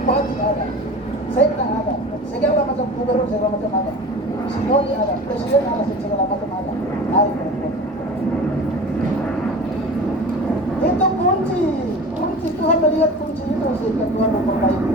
politik ada, sekta ada, segala macam gubernur segala macam ada, sinodi ada, presiden ada, segala macam ada. Hari perempuan. Itu kunci Tuhan melihat kunci itu sehingga Tuhan memperbaiki.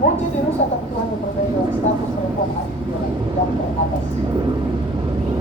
Kunci dirusak tapi Tuhan memperbaiki status perempuan hari ini yang teratas.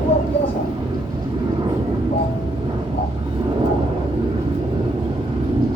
Luar biasa.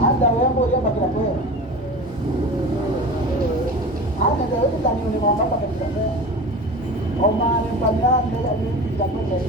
Ada yang boleh bagi aku. Ada yang itu tadi yang mau pakai di sana. Oman yang banyak dia ini tidak boleh.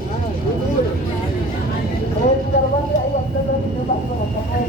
Terbang dia ayo terbang dia pakai.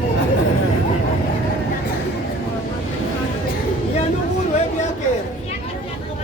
Ya nunggu biakin.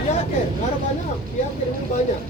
Biakin, harapannya biakin itu banyak.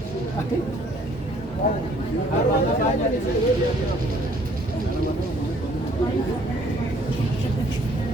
Harapannya banyak di sini biakin.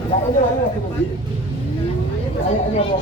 Ya ini lagi lagi. Ayo.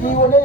Kiwone.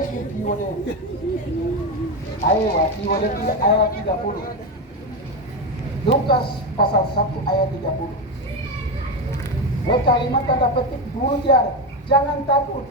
Kiwone ayat 30. Lukas pasal 1 ayat 30. Kalimat tanda petik dulu tiada. Jangan takut.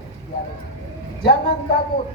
Jangan takut,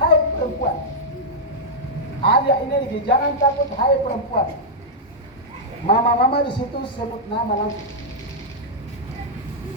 hai perempuan. Ada ini lagi, jangan takut, hai perempuan. Mama-mama di situ sebut nama langsung.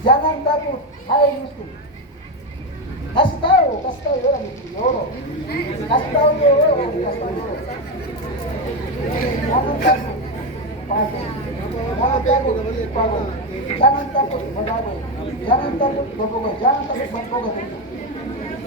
Jangan takut, hai Yusuf. Kasih tahu orang itu, Yoro. Kasih tahu Yoro. Jangan takut. Jangan takut, jangan takut, berboga, jangan takut, berboga.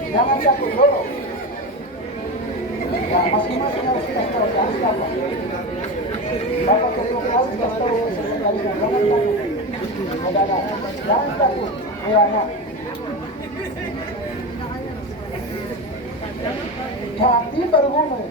Jangan takut, Yoro. Ya, masing-masing harus kita tahu, harus apa. Bapak ketua harus kita tahu, jangan takut. Jangan takut, ya anak. Hati baru mulai.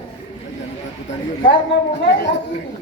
Karena mulai hati ini,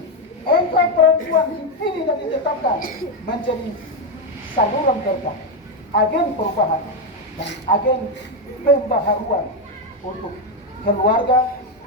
engkau perempuan dipilih dan ditetapkan menjadi saluran berkah, agen perubahan dan agen pembaharuan untuk keluarga,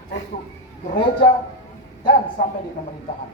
untuk gereja dan sampai di pemerintahan.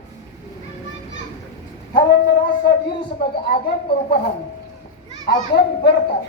Kalau merasa diri sebagai agen perubahan, agen berkat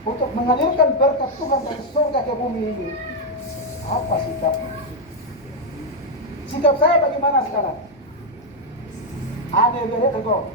untuk menghadirkan berkat Tuhan dari surga ke bumi ini, apa sikapnya? Sikap saya bagaimana sekarang? Ada berego.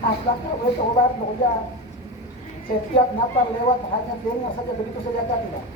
Apakah wes obat loja setiap Natal lewat hanya dengar saja begitu saja kan tidak?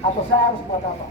Atau saya harus buat apa?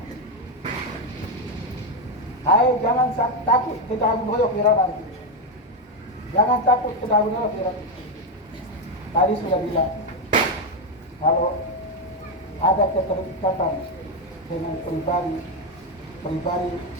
Hai, jangan takut kita harus bodoh kira. Jangan takut kita harus bodoh kira. Tadi sudah bilang, kalau ada keterikatan dengan pribadi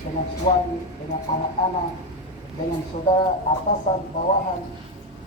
dengan suami, dengan anak-anak, dengan saudara, atasan, bawahan,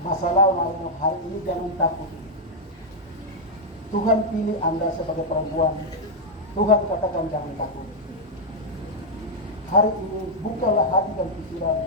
masalah hari ini jangan takut. Tuhan pilih Anda sebagai perempuan. Tuhan katakan jangan takut. Hari ini bukalah hati dan pikiran.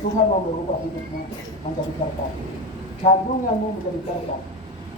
Tuhan mau merubah hidupmu menjadi berkat. Kandunganmu menjadi berkat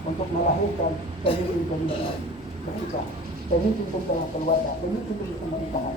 untuk melahirkan pemimpin-pemimpin ketika pemimpin tentang keluarga, pemimpin pemerintahan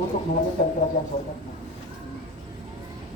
untuk melahirkan kerajaan surga.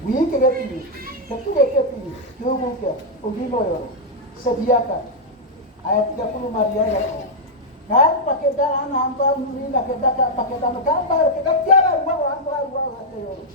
Wih ketika ini, tubuhnya, undinoyo, sediakan ayat 30 Maria ya. Kan pakai dana hamba murina kita pakai dana gambar kita tiada uang antara uang hasil.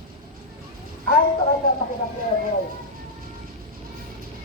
Antara kita pakai dana.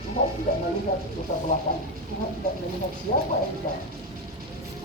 Tuhan tidak melihat kita belakang. Tuhan tidak melihat siapa yang kita.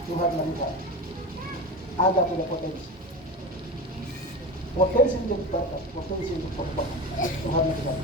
Tuhan melihat ada punya potensi. Potensi menjadi berkat, potensi untuk berubah. Tuhan melihat.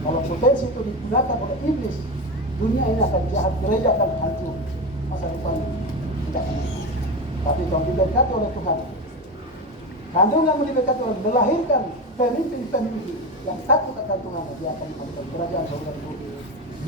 Kalau potensi itu digunakan oleh iblis, dunia ini akan jahat, gereja akan hancur. Masa depan tidak akan. Tapi kalau diberkati oleh Tuhan, kandunganmu diberkati oleh melahirkan pemimpin-pemimpin yang takut akan Tuhan, dia akan melakukan kerajaan surga itu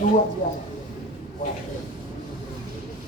luar biasa. Wah,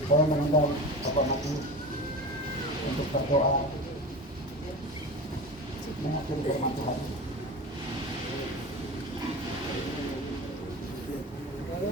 saya mengundang Bapak Mati untuk berdoa mengakhiri firman Tuhan. Tapi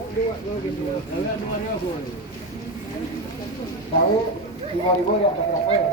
tiba-tiba dia pakai rapel.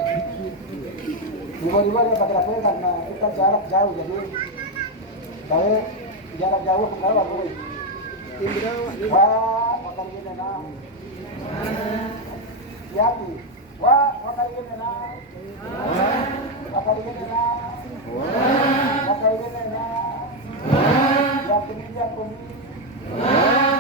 Tiba-tiba dia pakai rapel karena kita jarak jauh jadi. Tapi jarak jauh kenapa boy? Wah, makan gini nah. Yati. Wah, makan gini nah. Makan gini nah. Makan gini nah. Yang kemudian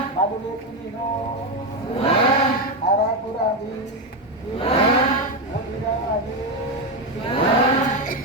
Madule Pinino, Arapuradi, Mudidawadi,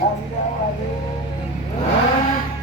Amidawadi,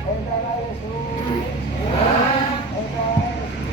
Endara Yesus, Endara Yesus,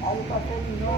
Alipapelino,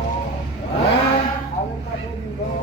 Alipapelino,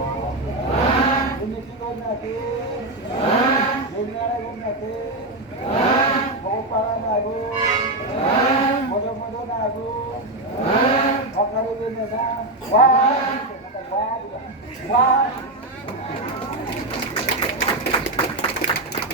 Unikigonake, Yenara Gonake, Moparanadu, Modo Nagu, Wakari Beneda, wah,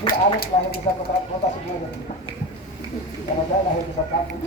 ini Arif lahir di satu kota sebelumnya, karena saya lahir di satu kampung.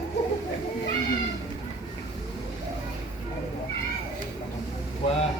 Wah,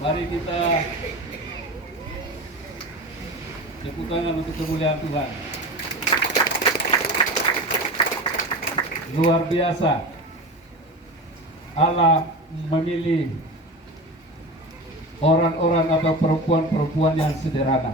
mari kita tepuk tangan untuk kemuliaan Tuhan. Luar biasa, Allah memilih orang-orang atau perempuan-perempuan yang sederhana,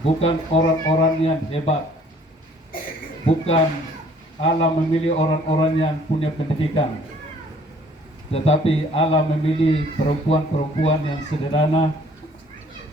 bukan orang-orang yang hebat, bukan Allah memilih orang-orang yang punya pendidikan, tetapi Allah memilih perempuan-perempuan yang sederhana.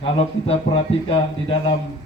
Kalau kita perhatikan di dalam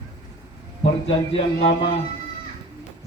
perjanjian lama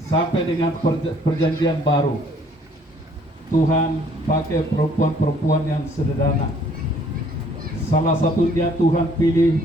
sampai dengan perjanjian baru, Tuhan pakai perempuan-perempuan yang sederhana. Salah satunya Tuhan pilih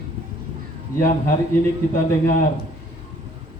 yang hari ini kita dengar,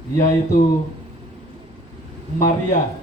yaitu Maria.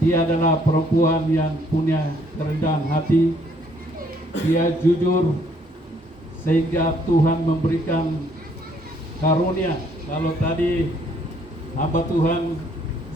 Dia adalah perempuan yang punya kerendahan hati. Dia jujur sehingga Tuhan memberikan karunia. Kalau tadi hamba Tuhan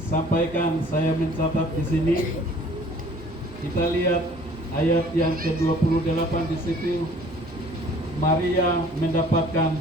sampaikan, saya mencatat di sini. Kita lihat ayat yang ke-28 di situ. Maria mendapatkan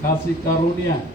kasih karunia,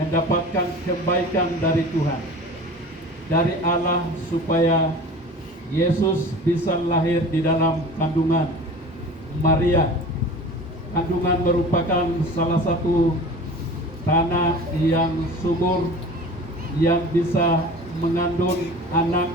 mendapatkan kebaikan dari Tuhan, dari Allah, supaya Yesus bisa lahir di dalam kandungan Maria. Kandungan merupakan salah satu tanah yang subur yang bisa mengandung anak,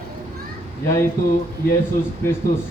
yaitu Yesus Kristus.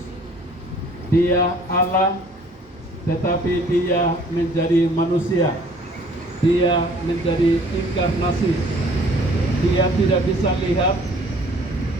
Dia Allah, tetapi dia menjadi manusia. Dia menjadi inkarnasi. Dia tidak bisa lihat,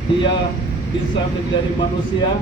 dia bisa menjadi manusia,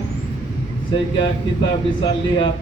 sehingga kita bisa lihat,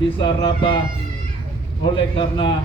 bisa raba. Oleh karena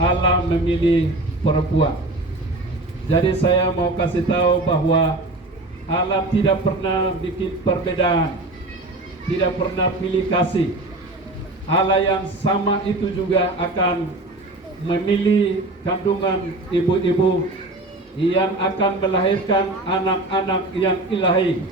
Allah memilih perempuan. Jadi saya mau kasih tahu bahwa Allah tidak pernah bikin perbedaan, tidak pernah pilih kasih. Allah yang sama itu juga akan memilih kandungan ibu-ibu yang akan melahirkan anak-anak yang ilahi,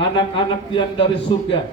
anak-anak yang dari surga.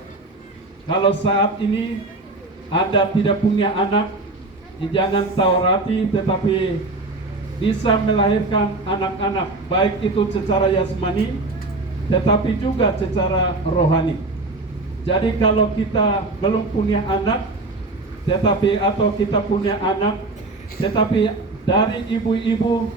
Kalau saat ini Anda tidak punya anak, jangan taurati, tetapi bisa melahirkan anak-anak, baik itu secara jasmani, tetapi juga secara rohani. Jadi kalau kita belum punya anak, tetapi atau kita punya anak, tetapi dari ibu-ibu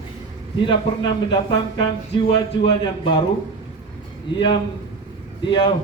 tidak pernah mendatangkan jiwa-jiwa yang baru, yang dia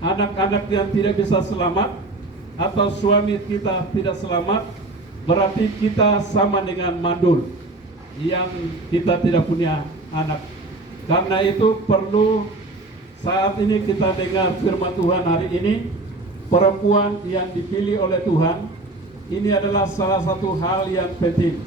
anak-anak yang tidak bisa selamat, atau suami kita tidak selamat, berarti kita sama dengan mandul yang kita tidak punya anak. Karena itu perlu saat ini kita dengar firman Tuhan hari ini. Perempuan yang dipilih oleh Tuhan ini adalah salah satu hal yang penting.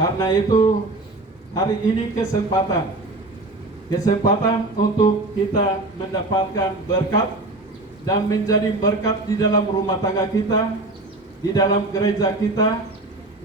Karena itu hari ini kesempatan untuk kita mendapatkan berkat dan menjadi berkat di dalam rumah tangga kita, di dalam gereja kita,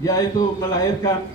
yaitu melahirkan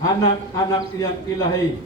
anak-anak yang ilahi.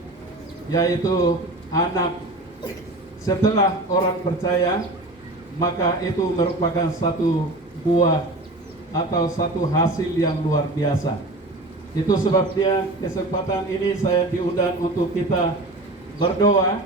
yaitu anak setelah orang percaya, maka itu merupakan satu buah atau satu hasil yang luar biasa. Itu sebabnya kesempatan ini saya diundang untuk kita berdoa.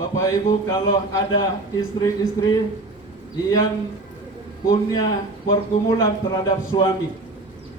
Bapak Ibu, kalau ada istri-istri yang punya pergumulan terhadap suami,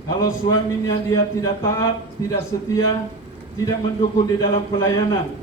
kalau suaminya dia tidak taat, tidak setia, tidak mendukung di dalam pelayanan,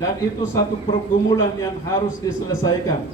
dan itu satu pergumulan yang harus diselesaikan,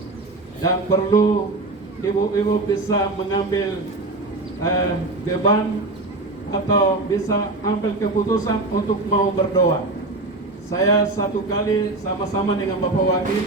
dan perlu ibu-ibu bisa mengambil beban atau bisa ambil keputusan untuk mau berdoa. Saya satu kali sama-sama dengan Bapak Wakil,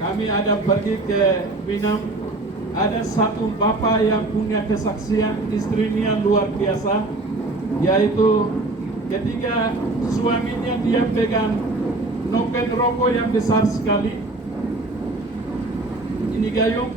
kami ada pergi ke Minang. Ada satu bapak yang punya kesaksian istrinya luar biasa, yaitu ketika suaminya dia pegang noken rokok yang besar sekali, ini gayung,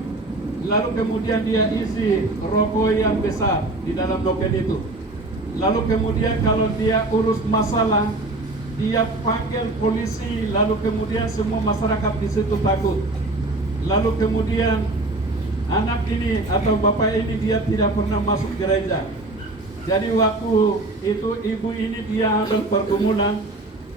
lalu kemudian dia isi rokok yang besar di dalam noken itu. Lalu kemudian kalau dia urus masalah, dia panggil polisi, lalu kemudian semua masyarakat di situ takut. Lalu kemudian anak ini atau bapak ini dia tidak pernah masuk gereja. Jadi waktu itu ibu ini dia ambil pergumulan,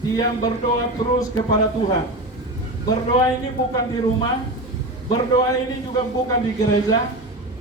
dia berdoa terus kepada Tuhan. Berdoa ini bukan di rumah, berdoa ini juga bukan di gereja,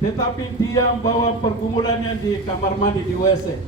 tetapi dia bawa pergumulannya di kamar mandi, di WC.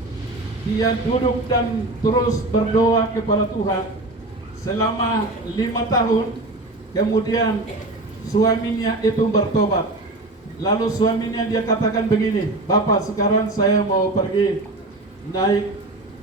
Dia duduk dan terus berdoa kepada Tuhan selama 5 tahun. Kemudian suaminya itu bertobat. Lalu suaminya dia katakan begini, Bapak, sekarang saya mau pergi naik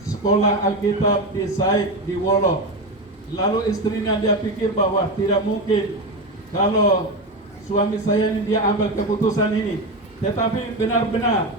sekolah Alkitab di Said, di Wolo. Lalu istrinya dia pikir bahwa tidak mungkin kalau suami saya ini dia ambil keputusan ini. Tetapi benar-benar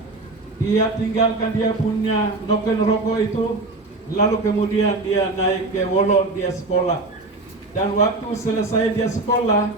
dia tinggalkan dia punya noken rokok itu, lalu kemudian dia naik ke Wolo, dia sekolah. Dan waktu selesai dia sekolah,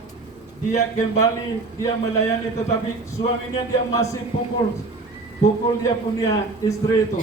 dia kembali, dia melayani, tetapi suaminya dia masih pukul dia punya istri itu.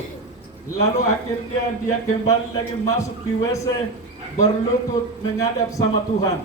Lalu akhirnya dia kembali lagi masuk di WC, berlutut menghadap sama Tuhan.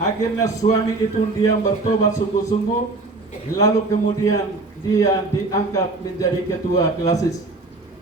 Akhirnya suami itu dia bertobat sungguh-sungguh. Lalu kemudian dia diangkat menjadi ketua klasis.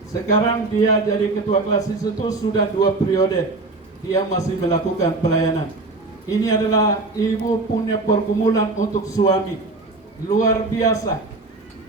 Sekarang dia jadi ketua klasis itu sudah 2 periode. Dia masih melakukan pelayanan. Ini adalah ibu punya pergumulan untuk suami. Luar biasa.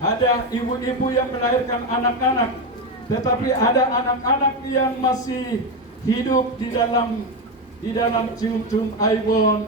Ada ibu-ibu yang melahirkan anak-anak, tetapi ada anak-anak yang masih hidup di dalam cium-cium aibon.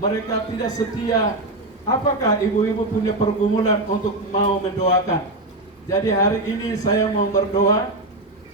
Mereka tidak setia. Apakah ibu-ibu punya pergumulan untuk mau mendoakan? Jadi hari ini saya mau berdoa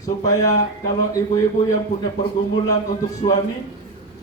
supaya kalau ibu-ibu yang punya pergumulan untuk suami,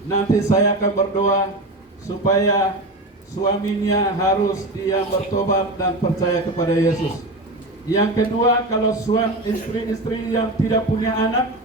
nanti saya akan berdoa supaya suaminya harus dia bertobat dan percaya kepada Yesus. Yang kedua, kalau istri-istri yang tidak punya anak,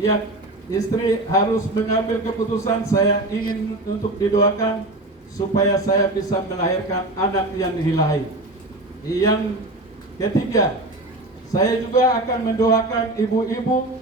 yang istri harus mengambil keputusan, saya ingin untuk didoakan supaya saya bisa melahirkan anak yang ilahi. Yang ketiga, saya juga akan mendoakan ibu-ibu,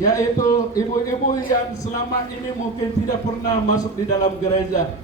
yaitu ibu-ibu yang selama ini mungkin tidak pernah masuk di dalam gereja,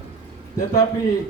tetapi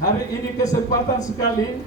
hari ini kesempatan sekali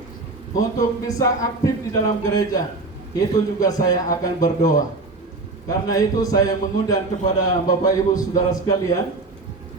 untuk bisa aktif di dalam gereja. Itu juga saya akan berdoa. Karena itu saya mengundang kepada Bapak Ibu Saudara sekalian,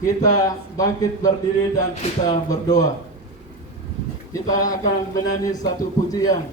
kita bangkit berdiri dan kita berdoa. Kita akan menyanyi satu pujian,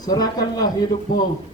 serahkanlah hidupmu,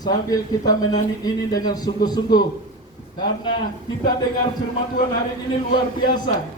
sambil kita menyanyi ini dengan sungguh-sungguh. Karena kita dengar firman Tuhan hari ini luar biasa,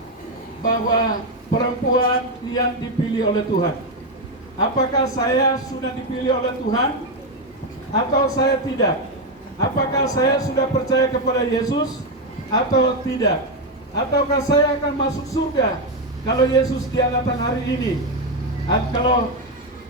bahwa perempuan yang dipilih oleh Tuhan. Apakah saya sudah dipilih oleh Tuhan atau saya tidak? Apakah saya sudah percaya kepada Yesus atau tidak? Ataukah saya akan masuk surga kalau Yesus dia datang hari ini?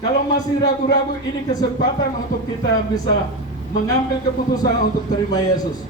Kalau masih ragu-ragu, ini kesempatan untuk kita bisa mengambil keputusan untuk terima Yesus.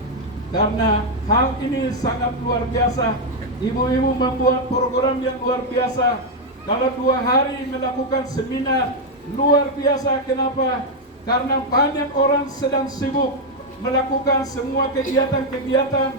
Karena hal ini sangat luar biasa. Ibu-ibu membuat program yang luar biasa. Kalau 2 hari melakukan seminar luar biasa. Kenapa? Karena banyak orang sedang sibuk melakukan semua kegiatan-kegiatan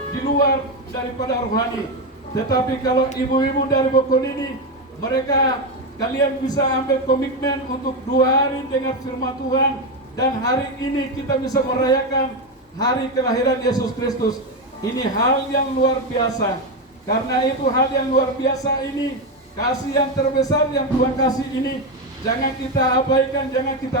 di luar daripada rohani. Tetapi kalau ibu-ibu dari Bokon ini, mereka kalian bisa ambil komitmen untuk 2 hari dengar firman Tuhan, dan hari ini kita bisa merayakan hari kelahiran Yesus Kristus. Ini hal yang luar biasa. Karena itu hal yang luar biasa ini, kasih yang terbesar yang Tuhan kasih ini, jangan kita abaikan, jangan kita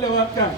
lewatkan.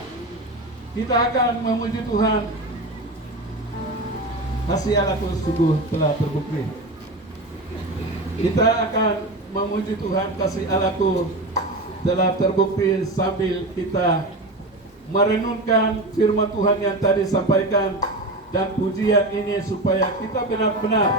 Kita akan memuji Tuhan. Kasih Allahku sungguh telah terbukti. Kita akan memuji Tuhan, kasih Allahku telah terbukti sambil kita merenungkan firman Tuhan yang tadi sampaikan, dan pujian ini supaya kita benar-benar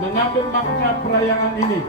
mengambil makna perayaan ini.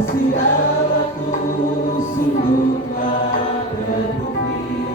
Kasih Allahku sungguhlah terbukti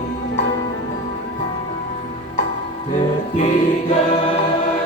ketika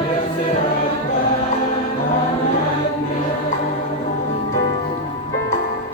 Dia serahkan anaknya.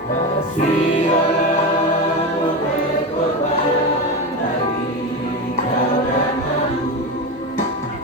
Kasih Allahku berkorban bagi kau dan aku,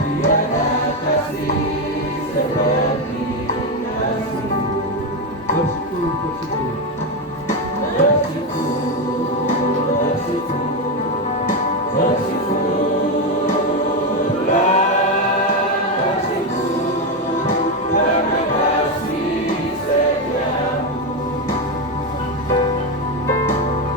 tiada kasih seperti kasih-Mu. Bersyukur, bersyukur.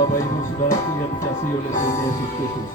Bapak Ibu Saudaraku yang dikasihi oleh Tuhan Yesus Kristus,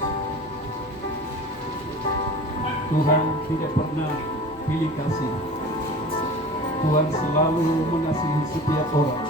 Tuhan tidak pernah pilih kasih. Tuhan selalu mengasihi setiap orang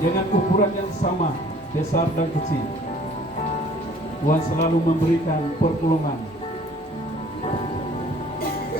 dengan ukuran yang sama, besar dan kecil. Tuhan selalu memberikan pertolongan.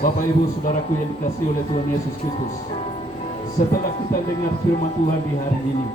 Bapak Ibu Saudaraku yang dikasihi oleh Tuhan Yesus Kristus, setelah kita dengar firman Tuhan di hari ini,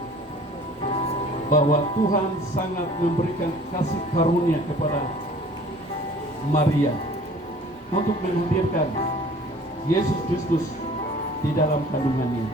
bahwa Tuhan sangat memberikan kasih karunia kepada Maria untuk menghadirkan Yesus Kristus di dalam kandungannya.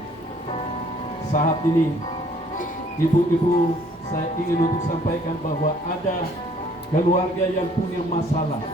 Saat ini, ibu-ibu, saya ingin untuk sampaikan bahwa ada keluarga yang punya masalah.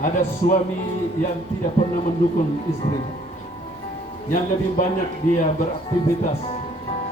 Ada suami yang tidak pernah mendukung istri, yang lebih banyak dia beraktivitas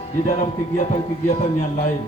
di dalam kegiatan-kegiatan yang lain.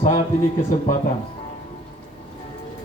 Saat ini kesempatan,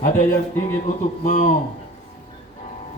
ada yang ingin untuk mau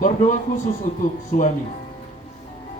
berdoa khusus untuk suami,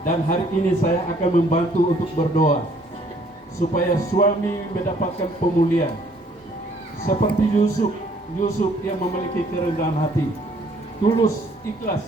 dan hari ini saya akan membantu untuk berdoa supaya suami mendapatkan pemulihan seperti Yusuf yang memiliki kerendahan hati, tulus, ikhlas,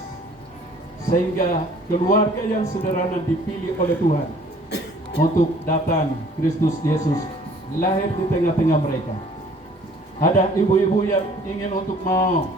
sehingga keluarga yang sederhana dipilih oleh Tuhan untuk datang Kristus Yesus lahir di tengah-tengah mereka. Ada ibu-ibu yang ingin untuk mau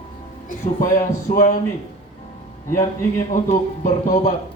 supaya suami yang ingin untuk bertobat,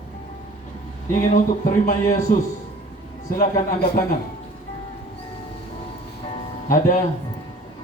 ingin untuk terima Yesus, silakan angkat tangan. Ada?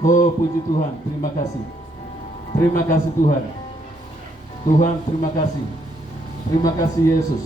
Oh, puji Tuhan, terima kasih. Terima kasih Tuhan. Tuhan, terima kasih. Terima kasih Yesus.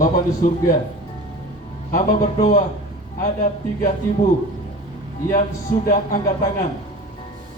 Bapa di surga, hamba berdoa ada 3 ibu yang sudah angkat tangan,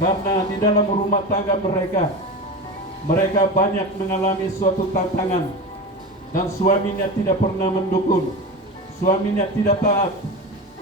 karena di dalam rumah tangga mereka banyak mengalami suatu tantangan, dan suaminya tidak pernah mendukung, suaminya tidak taat.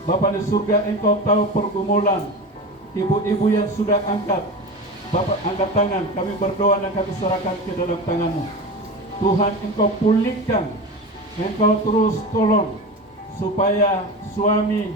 Bapa di surga, Engkau tahu pergumulan ibu-ibu yang sudah angkat. Bapak angkat tangan, kami berdoa dan kami serahkan ke dalam tangan-Mu. Tuhan, Engkau pulihkan, Engkau terus tolong supaya suami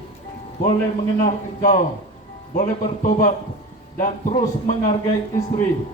boleh mengenal Engkau, boleh bertobat dan terus menghargai istri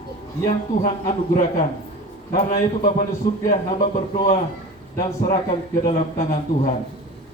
yang Tuhan anugerahkan. Karena itu Bapa di surga, hamba berdoa dan serahkan ke dalam tangan Tuhan.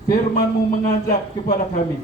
Firman-Mu mengajak kepada kami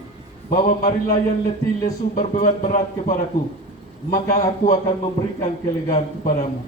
bahwa marilah yang letih lesu berbeban berat kepadaku, maka aku akan memberikan kelegaan kepadamu.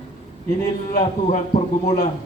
Inilah Tuhan pergumulan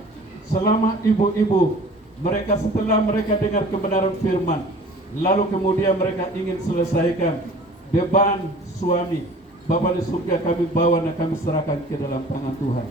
selama ibu-ibu mereka, setelah mereka dengar kebenaran firman, lalu kemudian mereka ingin selesaikan beban suami. Bapa di surga, kami bawa dan kami serahkan ke dalam tangan Tuhan.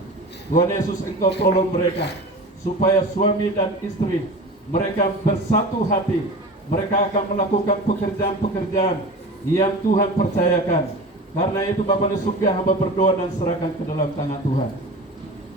Tuhan Yesus, Engkau tolong mereka supaya suami dan istri mereka bersatu hati. Mereka akan melakukan pekerjaan-pekerjaan yang Tuhan percayakan. Karena itu Bapa di surga, hamba berdoa dan serahkan ke dalam tangan Tuhan.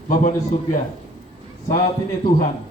Bapa di surga, saat ini Tuhan,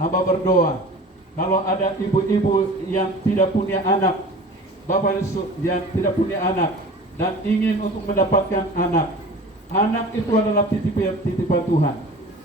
hamba berdoa, kalau ada ibu-ibu yang tidak punya anak, Bapa yang tidak punya anak dan ingin untuk mendapatkan anak, anak itu adalah titipan Tuhan.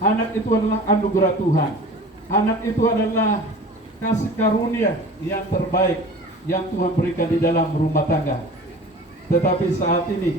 Anak itu adalah anugerah Tuhan. Anak itu adalah kasih karunia yang terbaik yang Tuhan berikan di dalam rumah tangga. Tetapi saat ini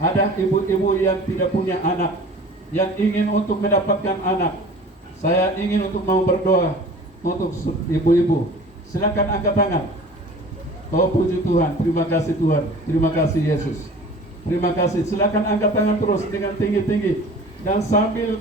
ada ibu-ibu yang tidak punya anak, yang ingin untuk mendapatkan anak. Saya ingin untuk mau berdoa untuk ibu-ibu. Silakan angkat tangan. Oh, puji Tuhan, terima kasih Tuhan, terima kasih Yesus. Terima kasih. Silakan angkat tangan terus dengan tinggi-tinggi dan sambil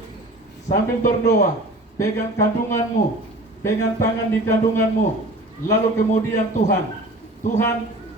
berdoa. Pegang kandunganmu, pegang tangan di kandunganmu. Lalu kemudian Tuhan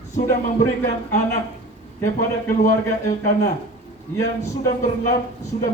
sudah memberikan anak kepada keluarga Elkanah yang sudah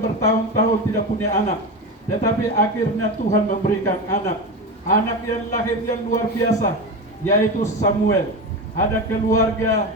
bertahun-tahun tidak punya anak. Tetapi akhirnya Tuhan memberikan anak yang lahir yang luar biasa, yaitu Samuel. Ada keluarga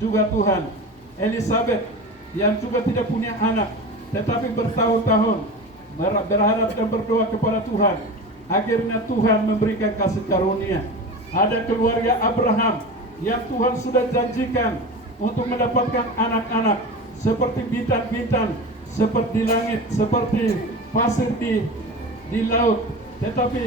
juga Tuhan, Elizabeth, yang juga tidak punya anak, tetapi bertahun-tahun berharap dan berdoa kepada Tuhan. Akhirnya Tuhan memberikan kasih karunia. Ada keluarga Abraham yang Tuhan sudah janjikan untuk mendapatkan anak-anak seperti bintang-bintang, seperti langit, seperti pasir di laut. Tetapi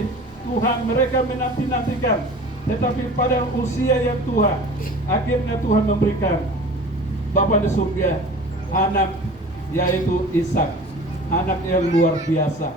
Tuhan, mereka menanti-nantikan, tetapi pada usia yang tua, akhirnya Tuhan memberikan Bapa di surga anak, yaitu Ishak, anak yang luar biasa.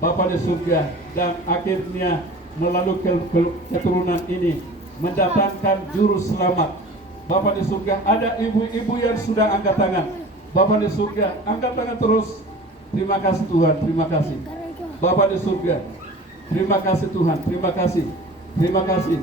Bapa di surga, dan akhirnya melalui keturunan ini mendatangkan juru selamat. Bapa di surga, ada ibu-ibu yang sudah angkat tangan. Bapa di surga, angkat tangan terus. Terima kasih Tuhan, terima kasih. Bapa di surga, terima kasih Tuhan, terima kasih. Terima kasih.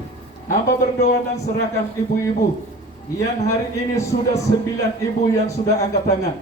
Hamba berdoa dan serahkan ibu-ibu yang hari ini sudah 9 ibu yang sudah angkat tangan.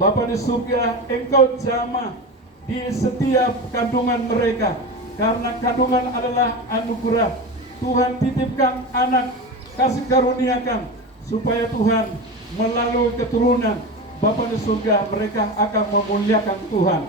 Bapa di surga, Engkau jamah di setiap kandungan mereka, karena kandungan adalah anugerah. Tuhan titipkan anak, kasih karuniakan, supaya Tuhan melalui keturunan Bapa di surga mereka akan memuliakan Tuhan.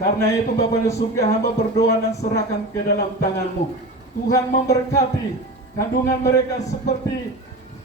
Karena itu Bapa di surga, hamba berdoa dan serahkan ke dalam tangan-Mu. Tuhan memberkati kandungan mereka seperti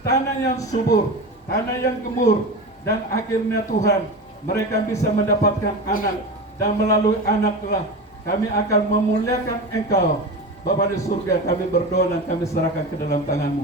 tanah yang subur, tanah yang gembur, dan akhirnya Tuhan mereka bisa mendapatkan anak, dan melalui anaklah kami akan memuliakan Engkau. Bapa di surga, kami berdoa dan kami serahkan ke dalam tangan-Mu.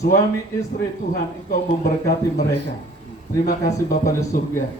Suami istri Tuhan, Engkau memberkati mereka. Terima kasih Bapa di surga,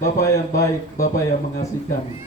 Bapa yang baik, Bapa yang mengasihi kami.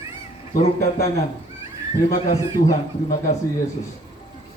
Turunkan tangan. Terima kasih Tuhan, terima kasih Yesus.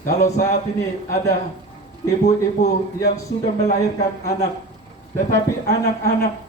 Kalau saat ini ada ibu-ibu yang sudah melahirkan anak, tetapi anak-anak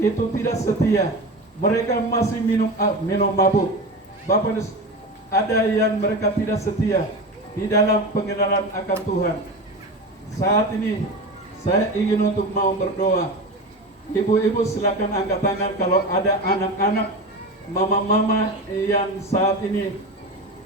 itu tidak setia. Mereka masih minum mabuk. Bapak, ada yang mereka tidak setia di dalam pengenalan akan Tuhan. Saat ini saya ingin untuk mau berdoa. Ibu-ibu silakan angkat tangan kalau ada anak-anak, mama-mama yang saat ini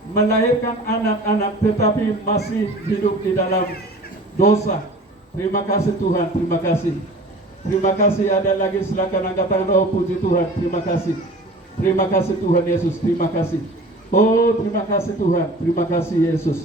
melahirkan anak-anak tetapi masih hidup di dalam dosa. Terima kasih Tuhan, terima kasih. Terima kasih, ada lagi silakan angkat tangan. Oh puji Tuhan, terima kasih. Terima kasih Tuhan Yesus, terima kasih. Oh terima kasih Tuhan, terima kasih Yesus.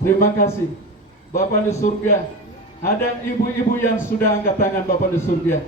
Terima kasih. Bapa di surga, ada ibu-ibu yang sudah angkat tangan Bapa di surga.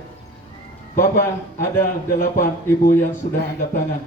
Bapa, ada 8 ibu yang sudah angkat tangan.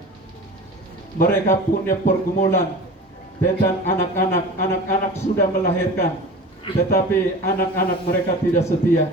Mereka punya pergumulan tentang anak-anak sudah melahirkan, tetapi anak-anak mereka tidak setia.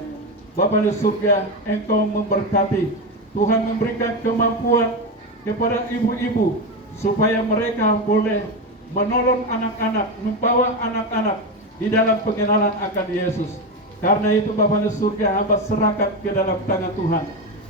Bapa di surga, Engkau memberkati. Tuhan memberikan kemampuan kepada ibu-ibu supaya mereka boleh menolong anak-anak, membawa anak-anak di dalam pengenalan akan Yesus. Karena itu Bapa di surga, hamba serahkan ke dalam tangan Tuhan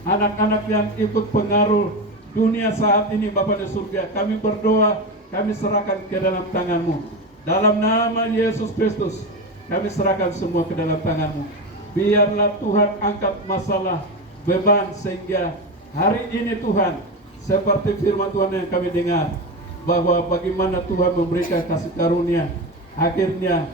anak-anak yang ikut pengaruh dunia saat ini. Bapa di surga, kami berdoa, kami serahkan ke dalam tangan-Mu. Dalam nama Yesus Kristus, kami serahkan semua ke dalam tangan-Mu. Biarlah Tuhan angkat masalah, beban, sehingga hari ini Tuhan, seperti firman Tuhan yang kami dengar, bahwa bagaimana Tuhan memberikan kasih karunia, akhirnya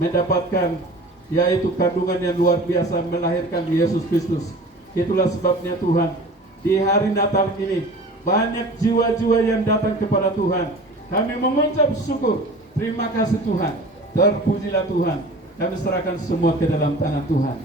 mendapatkan yaitu kandungan yang luar biasa, melahirkan Yesus Kristus. Itulah sebabnya Tuhan, di hari Natal ini banyak jiwa-jiwa yang datang kepada Tuhan. Kami mengucap syukur, terima kasih Tuhan, terpujilah Tuhan. Kami serahkan semua ke dalam tangan Tuhan.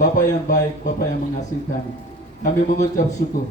Bapa yang baik, Bapa yang mengasihi kami, kami mengucap syukur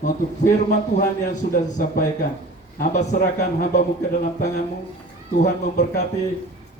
untuk firman Tuhan yang sudah disampaikan. Hamba serahkan hamba-Mu ke dalam tangan-Mu. Tuhan memberkati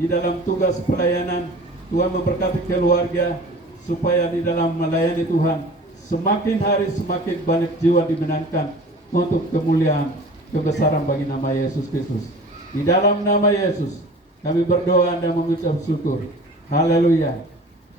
di dalam tugas pelayanan. Tuhan memberkati keluarga, supaya di dalam melayani Tuhan semakin hari semakin banyak jiwa dimenangkan untuk kemuliaan kebesaran bagi nama Yesus Kristus. Di dalam nama Yesus kami berdoa dan mengucap syukur. Haleluya.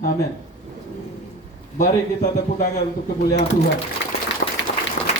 Amin. Mari kita tepuk tangan untuk kemuliaan Tuhan.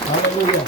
Haleluya.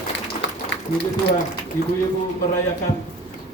Puji Tuhan. Ibu-ibu merayakan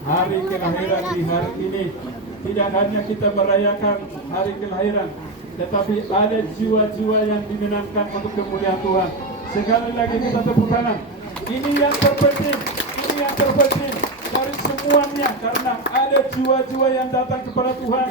hari kelahiran di hari ini. Tidak hanya kita merayakan hari kelahiran, tetapi ada jiwa-jiwa yang dimenangkan untuk kemuliaan Tuhan. Sekali lagi kita tepuk tangan. Ini yang terpenting, ini yang terpenting dari semuanya, karena ada jiwa-jiwa yang datang kepada Tuhan.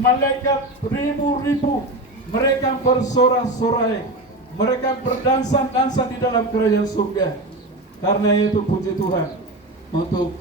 Malaikat ribu-ribu, mereka bersorak-sorai, mereka berdansa-dansa di dalam kerajaan surga. Karena itu puji Tuhan, untuk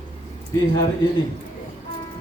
di hari ini,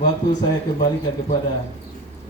waktu saya kembalikan kepada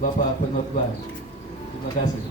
Bapak Pengkhotbah. Terima kasih.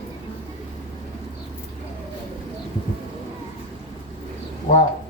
Wah.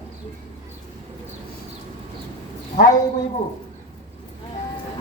Hai ibu-ibu.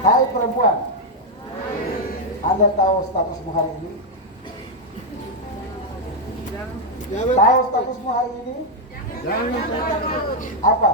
Hai perempuan. Anda tahu statusmu hari ini? Tahu statusmu hari ini? Apa?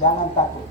Jangan takut.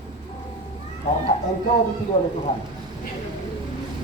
Karena engkau dipilih oleh Tuhan.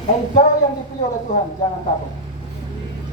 Engkau yang dipilih oleh Tuhan, jangan takut.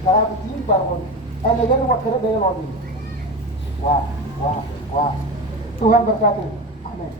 Karena berjimbar pun, negara wakil dari lodi. Wah. Tuhan berkati. Amin.